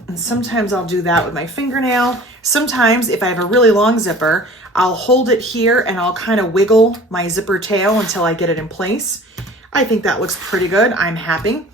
And sometimes I'll do that with my fingernail. Sometimes if I have a really long zipper, I'll hold it here and I'll kind of wiggle my zipper tail until I get it in place. I think that looks pretty good. I'm happy.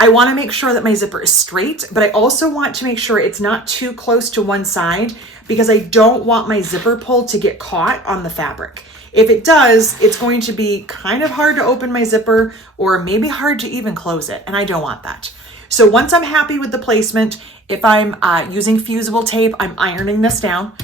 I want to make sure that my zipper is straight, but I also want to make sure it's not too close to one side because I don't want my zipper pull to get caught on the fabric. If it does, it's going to be kind of hard to open my zipper or maybe hard to even close it, and I don't want that. So once I'm happy with the placement, if I'm using fusible tape, I'm ironing this down.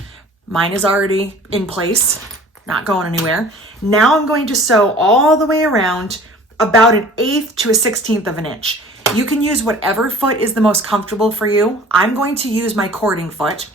Mine is already in place, not going anywhere. Now I'm going to sew all the way around about 1/8 to 1/16 of an inch. You can use whatever foot is the most comfortable for you. I'm going to use my cording foot.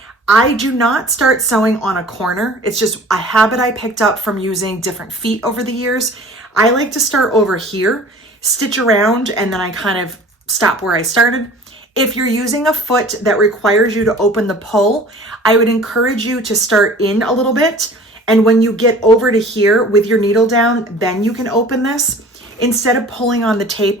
I do not start sewing on a corner. It's just a habit I picked up from using different feet over the years. I like to start over here, stitch around, and then I kind of stop where I started. If you're using a foot that requires you to open the pull, I would encourage you to start in a little bit. And when you get over to here with your needle down, then you can open this instead of pulling on the tape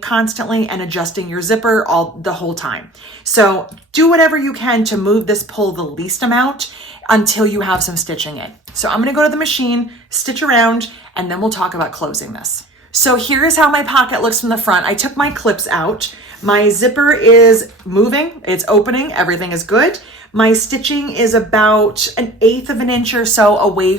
constantly and adjusting your zipper the whole time. So do whatever you can to move this pull the least amount until you have some stitching in. So I'm going to go to the machine, stitch around, and then we'll talk about closing this. So here's how my pocket looks from the front. I took my clips out. My zipper is moving, it's opening, everything is good. My stitching is about 1/8 of an inch or so away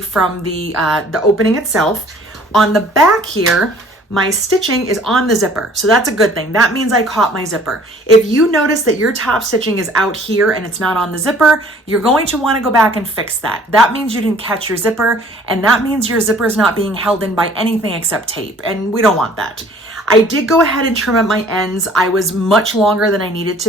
from the opening itself. On the back here, my stitching is on the zipper. So that's a good thing. That means I caught my zipper. If you notice that your top stitching is out here and it's not on the zipper, you're going to want to go back and fix that. That means you didn't catch your zipper, and that means your zipper is not being held in by anything except tape, and we don't want that. I did go ahead and trim up my ends. I was much longer than I needed to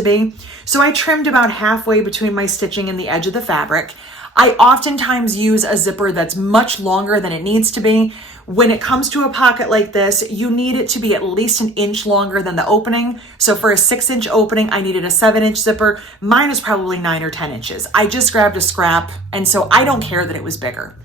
be. So I trimmed about halfway between my stitching and the edge of the fabric. I oftentimes use a zipper that's much longer than it needs to be. When it comes to a pocket like this, you need it to be at least 1 inch longer than the opening. So for a 6-inch opening, I needed a 7-inch zipper. Mine is probably 9 or 10 inches. I just grabbed a scrap, and so I don't care that it was bigger.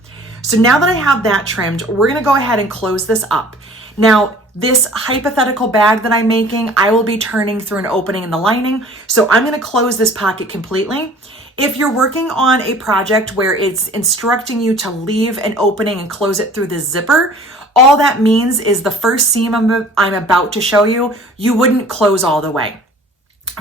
So now that I have that trimmed, we're gonna go ahead and close this up. Now, this hypothetical bag that I'm making, I will be turning through an opening in the lining. So I'm gonna close this pocket completely. If you're working on a project where it's instructing you to leave an opening and close it through the zipper, all that means is the first seam I'm about to show you, you wouldn't close all the way.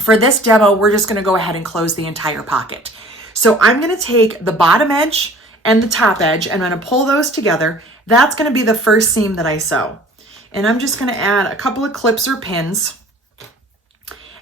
For this demo, we're just gonna go ahead and close the entire pocket. So I'm gonna take the bottom edge and the top edge, and I'm gonna pull those together. That's gonna be the first seam that I sew. And I'm just gonna add a couple of clips or pins.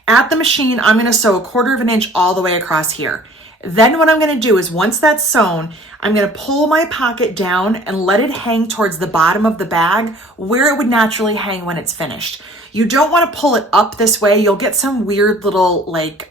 At the machine, I'm gonna sew 1/4 of an inch all the way across here. Then what I'm gonna do is once that's sewn, I'm gonna pull my pocket down and let it hang towards the bottom of the bag where it would naturally hang when it's finished. You don't wanna pull it up this way. You'll get some weird little like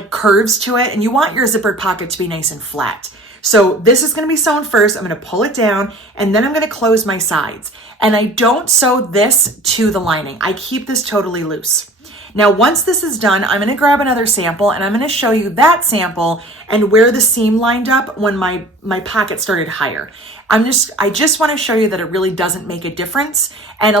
curves to it, and you want your zippered pocket to be nice and flat. So this is gonna be sewn first. I'm gonna pull it down, and then I'm gonna close my sides. And I don't sew this to the lining. I keep this totally loose. Now, once this is done, I'm gonna grab another sample and I'm gonna show you that sample and where the seam lined up when my pocket started higher. I just wanna show you that it really doesn't make a difference. And a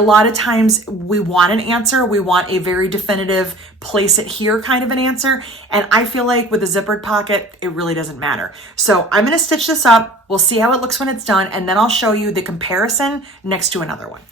lot of times we want an answer, we want a very definitive place it here kind of an answer. And I feel like with a zippered pocket, it really doesn't matter. So I'm gonna stitch this up. We'll see how it looks when it's done. And then I'll show you the comparison next to another one.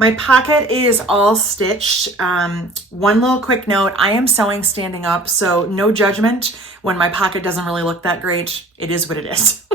My pocket is all stitched. One little quick note, I am sewing standing up, so no judgment when my pocket doesn't really look that great. It is what it is.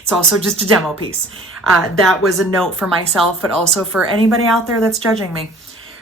It's also just a demo piece. That was a note for myself, but also for anybody out there that's judging me.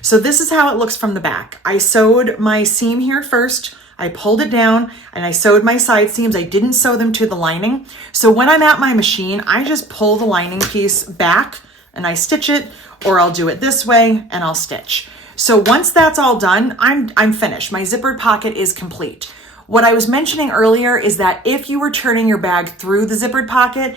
So this is how it looks from the back. I sewed my seam here first. I pulled it down and I sewed my side seams. I didn't sew them to the lining. So when I'm at my machine, I just pull the lining piece back and I stitch it, or I'll do it this way and I'll stitch. So once that's all done, I'm finished. My zippered pocket is complete. What I was mentioning earlier is that if you were turning your bag through the zippered pocket,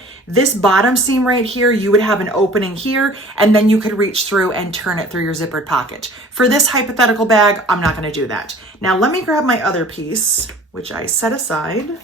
this bottom seam right here, you would have an opening here, and then you could reach through and turn it through your zippered pocket. For this hypothetical bag, I'm not gonna do that. Now let me grab my other piece, which I set aside.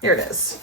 Here it is.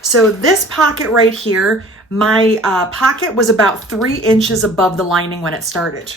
So this pocket right here, my pocket was about 3 inches above the lining when it started.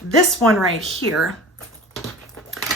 This one right here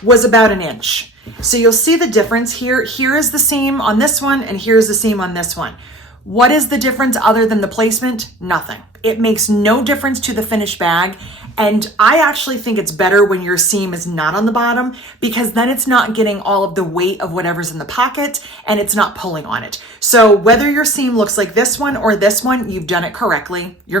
was about 1 inch. So you'll see the difference here. Here is the seam on this one and here's the seam on this one. What is the difference other than the placement? Nothing. It makes no difference to the finished bag. And I actually think it's better when your seam is not on the bottom, because then it's not getting all of the weight of whatever's in the pocket and it's not pulling on it. So whether your seam looks like this one or this one, you've done it correctly. You're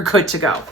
good to go.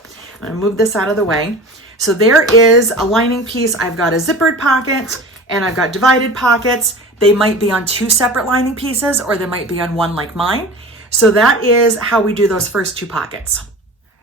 I'm gonna move this out of the way. So there is a lining piece. I've got a zippered pocket and I've got divided pockets. They might be on 2 separate lining pieces or they might be on one like mine. So that is how we do those first 2 pockets.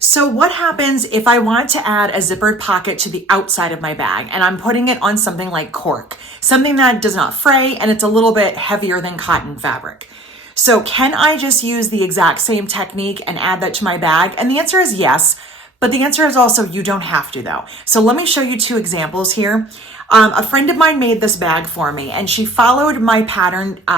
So what happens if I want to add a zippered pocket to the outside of my bag and I'm putting it on something like cork, something that does not fray and it's a little bit heavier than cotton fabric? So can I just use the exact same technique and add that to my bag? And the answer is yes. But the answer is also you don't have to though. So let me show you 2 examples here. A friend of mine made this bag for me and she followed my pattern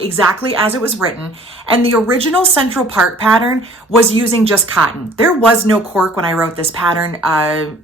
exactly as it was written. And the original central part pattern was using just cotton. There was no cork when I wrote this pattern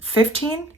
13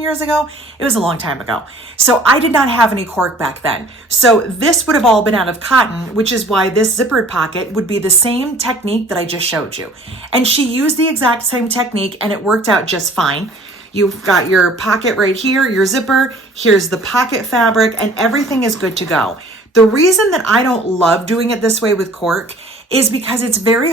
years ago. It was a long time ago. So I did not have any cork back then. So this would have all been out of cotton, which is why this zippered pocket would be the same technique that I just showed you. And she used the exact same technique and it worked out just fine. You've got your pocket right here, your zipper, here's the pocket fabric, and everything is good to go. The reason that I don't love doing it this way with cork is because it's very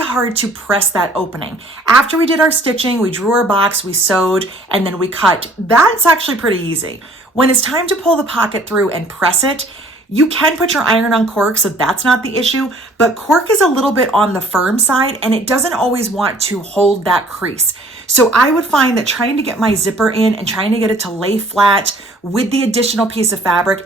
hard to press that opening. After we did our stitching, we drew our box, we sewed, and then we cut. That's actually pretty easy. When it's time to pull the pocket through and press it, you can put your iron on cork, so that's not the issue, but cork is a little bit on the firm side and it doesn't always want to hold that crease. So I would find that trying to get my zipper in and trying to get it to lay flat with the additional piece of fabric,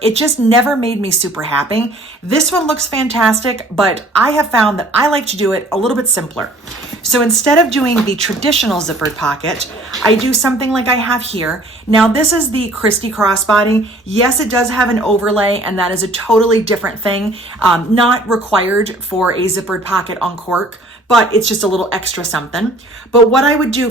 it just never made me super happy. This one looks fantastic, but I have found that I like to do it a little bit simpler. So instead of doing the traditional zippered pocket, I do something like I have here. Now this is the Christie crossbody. Yes, it does have an overlay and that is a totally different thing, not required for a zippered pocket on cork, but it's just a little extra something. But what I would do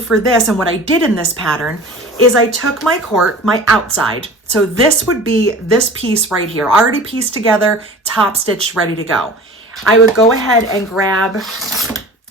for this and what I did in this pattern is I took my cork, my outside. So this would be this piece right here, already pieced together, top stitched, ready to go. I would go ahead and grab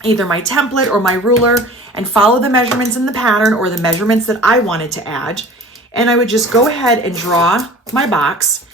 either my template or my ruler and follow the measurements in the pattern or the measurements that I wanted to add. And I would just go ahead and draw my box.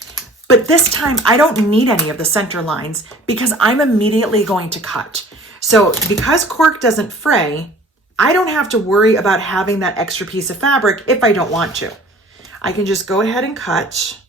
But this time I don't need any of the center lines because I'm immediately going to cut. So because cork doesn't fray, I don't have to worry about having that extra piece of fabric if I don't want to. I can just go ahead and cut.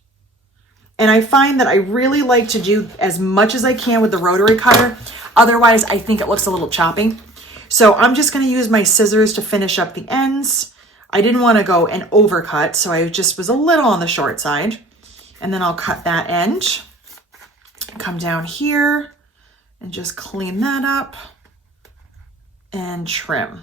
And I find that I really like to do as much as I can with the rotary cutter. Otherwise, I think it looks a little choppy. So I'm just going to use my scissors to finish up the ends. I didn't want to go and overcut, so I just was a little on the short side. And then I'll cut that end, come down here and just clean that up and trim.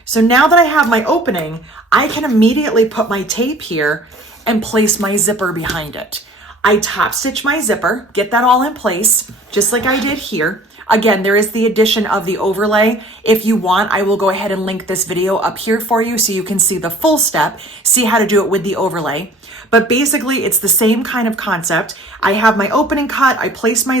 So now that I have my opening, I can immediately put my tape here and place my zipper behind it. I top stitch my zipper, get that all in place, just like I did here. Again, there is the addition of the overlay. If you want, I will go ahead and link this video up here for you so you can see the full step, see how to do it with the overlay. But basically, it's the same kind of concept. I have my opening cut, I place my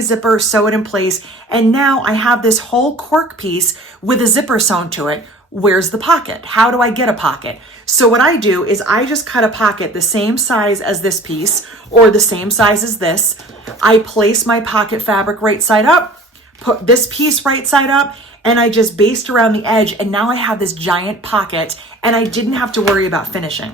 zipper, sew it in place, and now I have this whole cork piece with a zipper sewn to it. Where's the pocket? How do I get a pocket? So what I do is I just cut a pocket the same size as this piece or the same size as this. I place my pocket fabric right side up, put this piece right side up, and I just basted around the edge, and now I have this giant pocket and I didn't have to worry about finishing.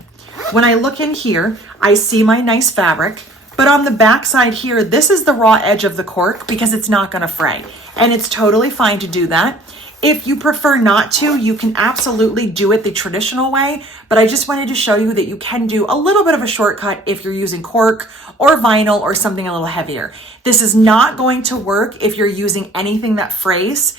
When I look in here, I see my nice fabric, but on the back side here, this is the raw edge of the cork because it's not gonna fray, and it's totally fine to do that. If you prefer not to, you can absolutely do it the traditional way, but I just wanted to show you that you can do a little bit of a shortcut if you're using cork or vinyl or something a little heavier. This is not going to work if you're using anything that frays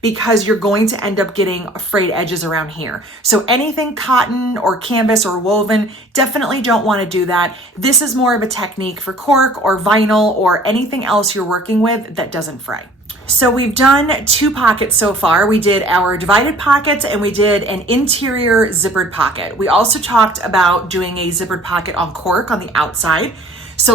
because you're going to end up getting frayed edges around here. So anything cotton or canvas or woven, definitely don't want to do that. This is more of a technique for cork or vinyl or anything else you're working with that doesn't fray. So we've done 2 pockets so far. We did our divided pockets and we did an interior zippered pocket. We also talked about doing a zippered pocket on cork on the outside. So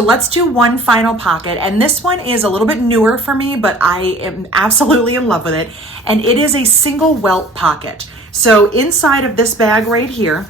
let's do one final pocket. And this one is a little bit newer for me, but I am absolutely in love with it. And it is a single welt pocket. So inside of this bag right here,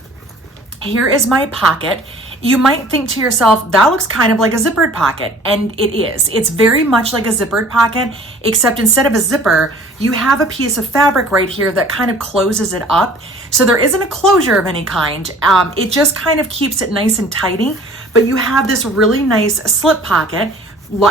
here is my pocket. You might think to yourself, that looks kind of like a zippered pocket, and it is. It's very much like a zippered pocket, except instead of a zipper, you have a piece of fabric right here that kind of closes it up. So there isn't a closure of any kind. It just kind of keeps it nice and tidy, but you have this really nice slip pocket,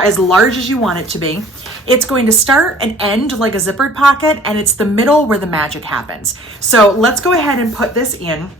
as large as you want it to be. It's going to start and end like a zippered pocket, and it's the middle where the magic happens. So let's go ahead and put this in.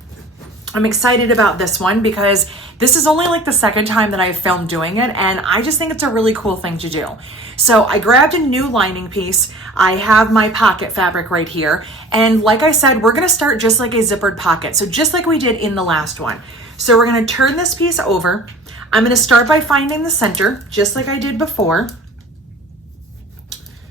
I'm excited about this one because this is only like the second time that I've filmed doing it, and I just think it's a really cool thing to do. So I grabbed a new lining piece. I have my pocket fabric right here. And like I said, we're gonna start just like a zippered pocket. So just like we did in the last one. So we're gonna turn this piece over. I'm gonna start by finding the center, just like I did before.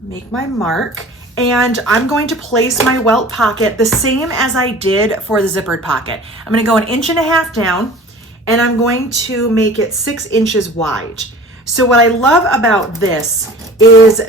Make my mark. And I'm going to place my welt pocket the same as I did for the zippered pocket. I'm gonna go 1.5 inches down, and I'm going to make it 6 inches wide. So what I love about this is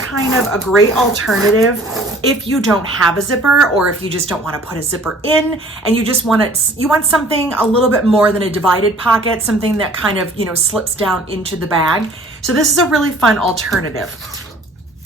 kind of a great alternative if you don't have a zipper, or if you just don't want to put a zipper in and you just want something a little bit more than a divided pocket, something that kind of, slips down into the bag. So this is a really fun alternative.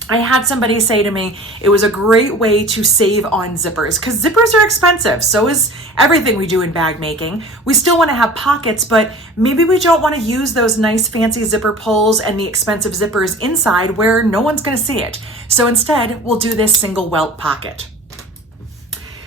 I had somebody say to me, it was a great way to save on zippers because zippers are expensive. So is everything we do in bag making. We still want to have pockets, but maybe we don't want to use those nice fancy zipper pulls and the expensive zippers inside where no one's going to see it. So instead, we'll do this single welt pocket.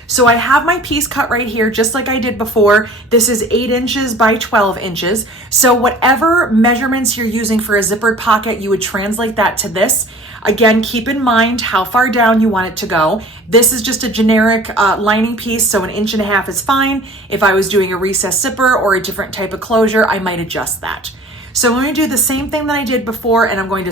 So I have my piece cut right here, just like I did before. This is 8 inches by 12 inches. So whatever measurements you're using for a zippered pocket, you would translate that to this. Again, keep in mind how far down you want it to go. This is just a generic lining piece, so 1.5 inches is fine. If I was doing a recessed zipper or a different type of closure, I might adjust that. So I'm going to do the same thing that I did before, and I'm going to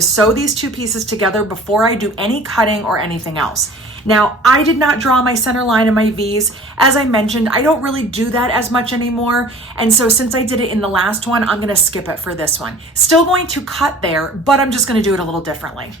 sew these 2 pieces together before I do any cutting or anything else. Now, I did not draw my center line in my V's. As I mentioned, I don't really do that as much anymore. And so since I did it in the last one, I'm gonna skip it for this one. Still going to cut there, but I'm just gonna do it a little differently.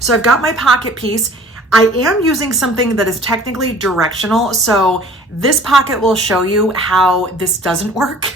So I've got my pocket piece. I am using something that is technically directional. So this pocket will show you how this doesn't work,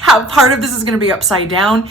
how part of this is gonna be upside down.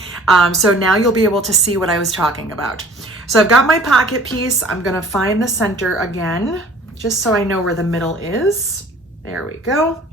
So now you'll be able to see what I was talking about. So I've got my pocket piece. I'm gonna find the center again, just so I know where the middle is. There we go.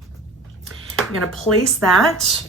I'm gonna place that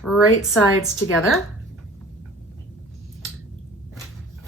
right sides together.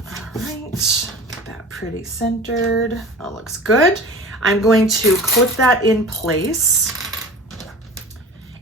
All right, get that pretty centered. That looks good. I'm going to clip that in place.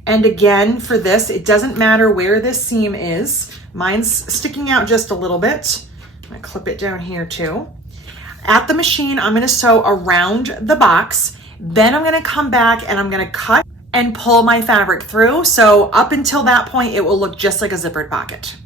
And again, for this, it doesn't matter where this seam is. Mine's sticking out just a little bit. I'm gonna clip it down here too. At the machine, I'm gonna sew around the box. Then I'm gonna come back and I'm gonna cut and pull my fabric through. So up until that point, it will look just like a zippered pocket.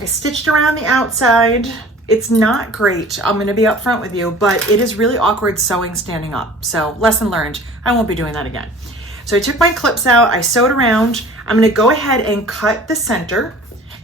I stitched around the outside. It's not great, I'm gonna be upfront with you, but it is really awkward sewing standing up. So lesson learned, I won't be doing that again. So I took my clips out, I sewed around. I'm gonna go ahead and cut the center,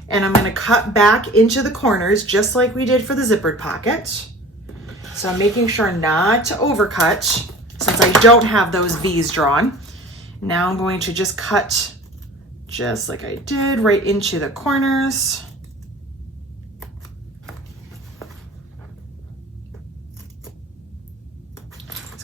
and I'm gonna cut back into the corners just like we did for the zippered pocket. So I'm making sure not to overcut since I don't have those V's drawn. Now I'm going to just cut just like I did right into the corners.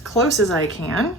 Close as I can.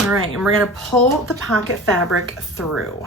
All right, and we're gonna pull the pocket fabric through.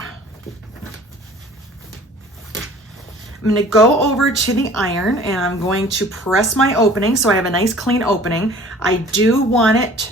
I'm gonna go over to the iron and I'm going to press my opening so I have a nice clean opening. I do want it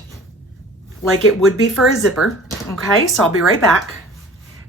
like it would be for a zipper, okay? So I'll be right back.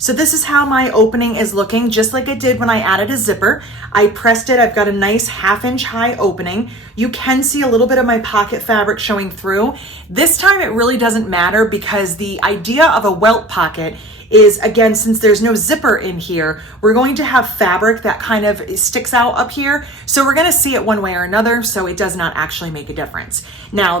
So this is how my opening is looking, just like I did when I added a zipper. I pressed it, I've got a nice 1/2 inch high opening. You can see a little bit of my pocket fabric showing through. This time it really doesn't matter because the idea of a welt pocket is, again, since there's no zipper in here, we're going to have fabric that kind of sticks out up here. So we're gonna see it one way or another, so it does not actually make a difference. Now,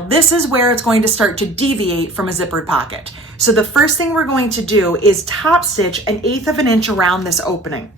this is where it's going to start to deviate from a zippered pocket. So the first thing we're going to do is top stitch 1/8 of an inch around this opening.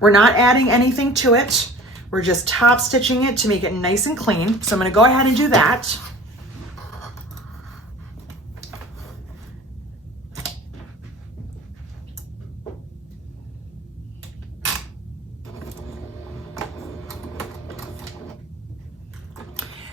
We're not adding anything to it. We're just top stitching it to make it nice and clean. So I'm gonna go ahead and do that.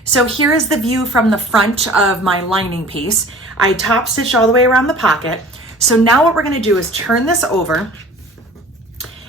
So here is the view from the front of my lining piece. I top stitched all the way around the pocket. So now what we're gonna do is turn this over.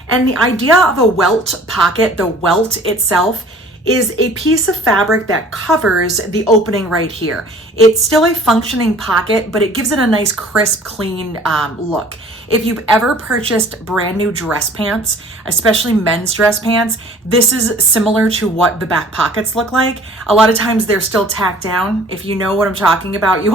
And the idea of a welt pocket, the welt itself, is a piece of fabric that covers the opening right here. It's still a functioning pocket, but it gives it a nice crisp, clean look. If you've ever purchased brand new dress pants, especially men's dress pants, this is similar to what the back pockets look like. A lot of times they're still tacked down. If you know what I'm talking about, you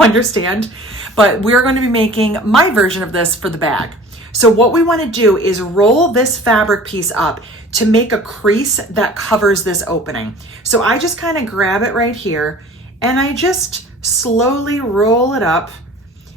understand. But we're going to be making my version of this for the bag. So what we want to do is roll this fabric piece up to make a crease that covers this opening. So I just kind of grab it right here and I just slowly roll it up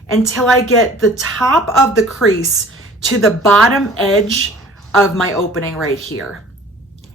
until I get the top of the crease to the bottom edge of my opening right here.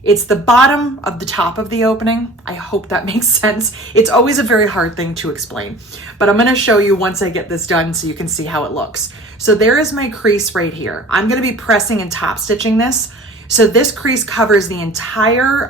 It's the bottom of the top of the opening. I hope that makes sense. It's always a very hard thing to explain, but I'm gonna show you once I get this done so you can see how it looks. So there is my crease right here. I'm gonna be pressing and top stitching this. So this crease covers the entire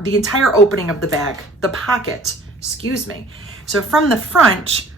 the entire opening of the bag, the pocket, excuse me. So from the front,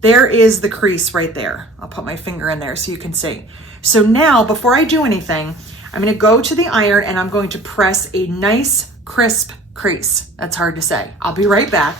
there is the crease right there. I'll put my finger in there so you can see. So now, before I do anything, I'm gonna go to the iron and I'm going to press a nice crisp crease. That's hard to say. I'll be right back.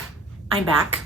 I'm back.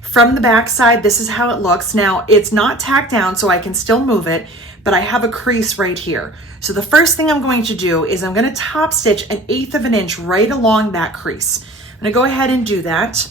From the back side, this is how it looks. Now, it's not tacked down, so I can still move it, but I have a crease right here. So the first thing I'm going to do is I'm gonna top stitch 1/8 of an inch right along that crease. I'm gonna go ahead and do that.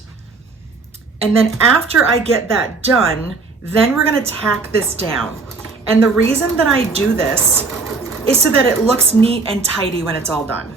And then after I get that done, then we're gonna tack this down. And the reason that I do this is so that it looks neat and tidy when it's all done.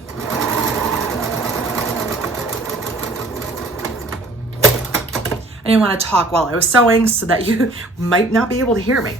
I didn't want to talk while I was sewing so that you might not be able to hear me.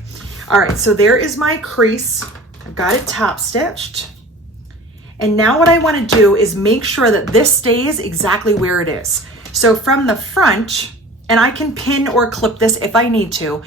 All right, so there is my crease. I've got it top stitched. And now what I want to do is make sure that this stays exactly where it is. So from the front, and I can pin or clip this if I need to,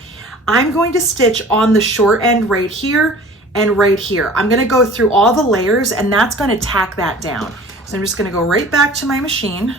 I'm going to stitch on the short end right here and right here. I'm gonna go through all the layers and that's gonna tack that down. So I'm just gonna go right back to my machine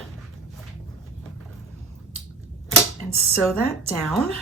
and sew that down.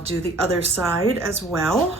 I'll do the other side as well.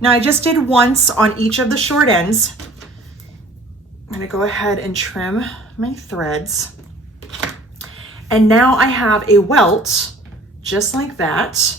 Now I just did once on each of the short ends. I'm gonna go ahead and trim my threads. And now I have a welt, just like that.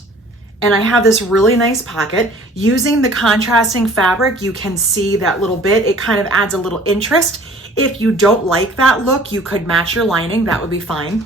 And I have this really nice pocket. Using the contrasting fabric, you can see that little bit. It kind of adds a little interest. If you don't like that look, you could match your lining, that would be fine.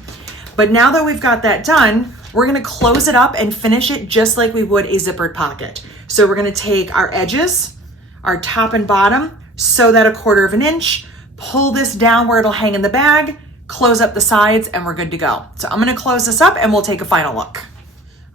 But now that we've got that done, we're gonna close it up and finish it just like we would a zippered pocket. So we're gonna take our edges, our top and bottom, sew that 1/4 inch, pull this down where it'll hang in the bag, close up the sides, and we're good to go. So I'm gonna close this up and we'll take a final look.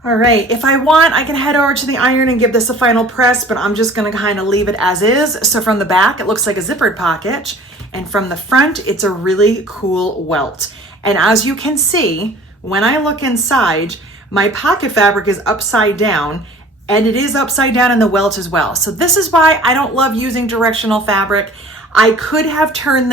All right, if I want, I can head over to the iron and give this a final press, but I'm just gonna kind of leave it as is. So from the back, it looks like a zippered pocket, and from the front, it's a really cool welt. And as you can see, when I look inside, my pocket fabric is upside down, and it is upside down in the welt as well. So this is why I don't love using directional fabric. I could have turned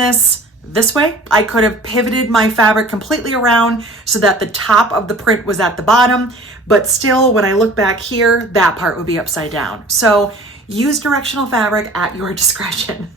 this way. I could have pivoted my fabric completely around so that the top of the print was at the bottom, but still when I look back here, that part would be upside down. So use directional fabric at your discretion.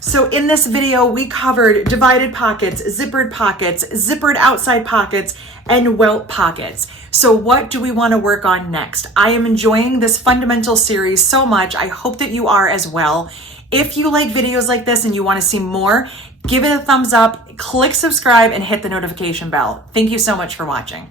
So in this video, we covered divided pockets, zippered outside pockets, and welt pockets. So what do we want to work on next? I am enjoying this fundamental series so much. I hope that you are as well. If you like videos like this and you want to see more, give it a thumbs up, click subscribe, and hit the notification bell. Thank you so much for watching.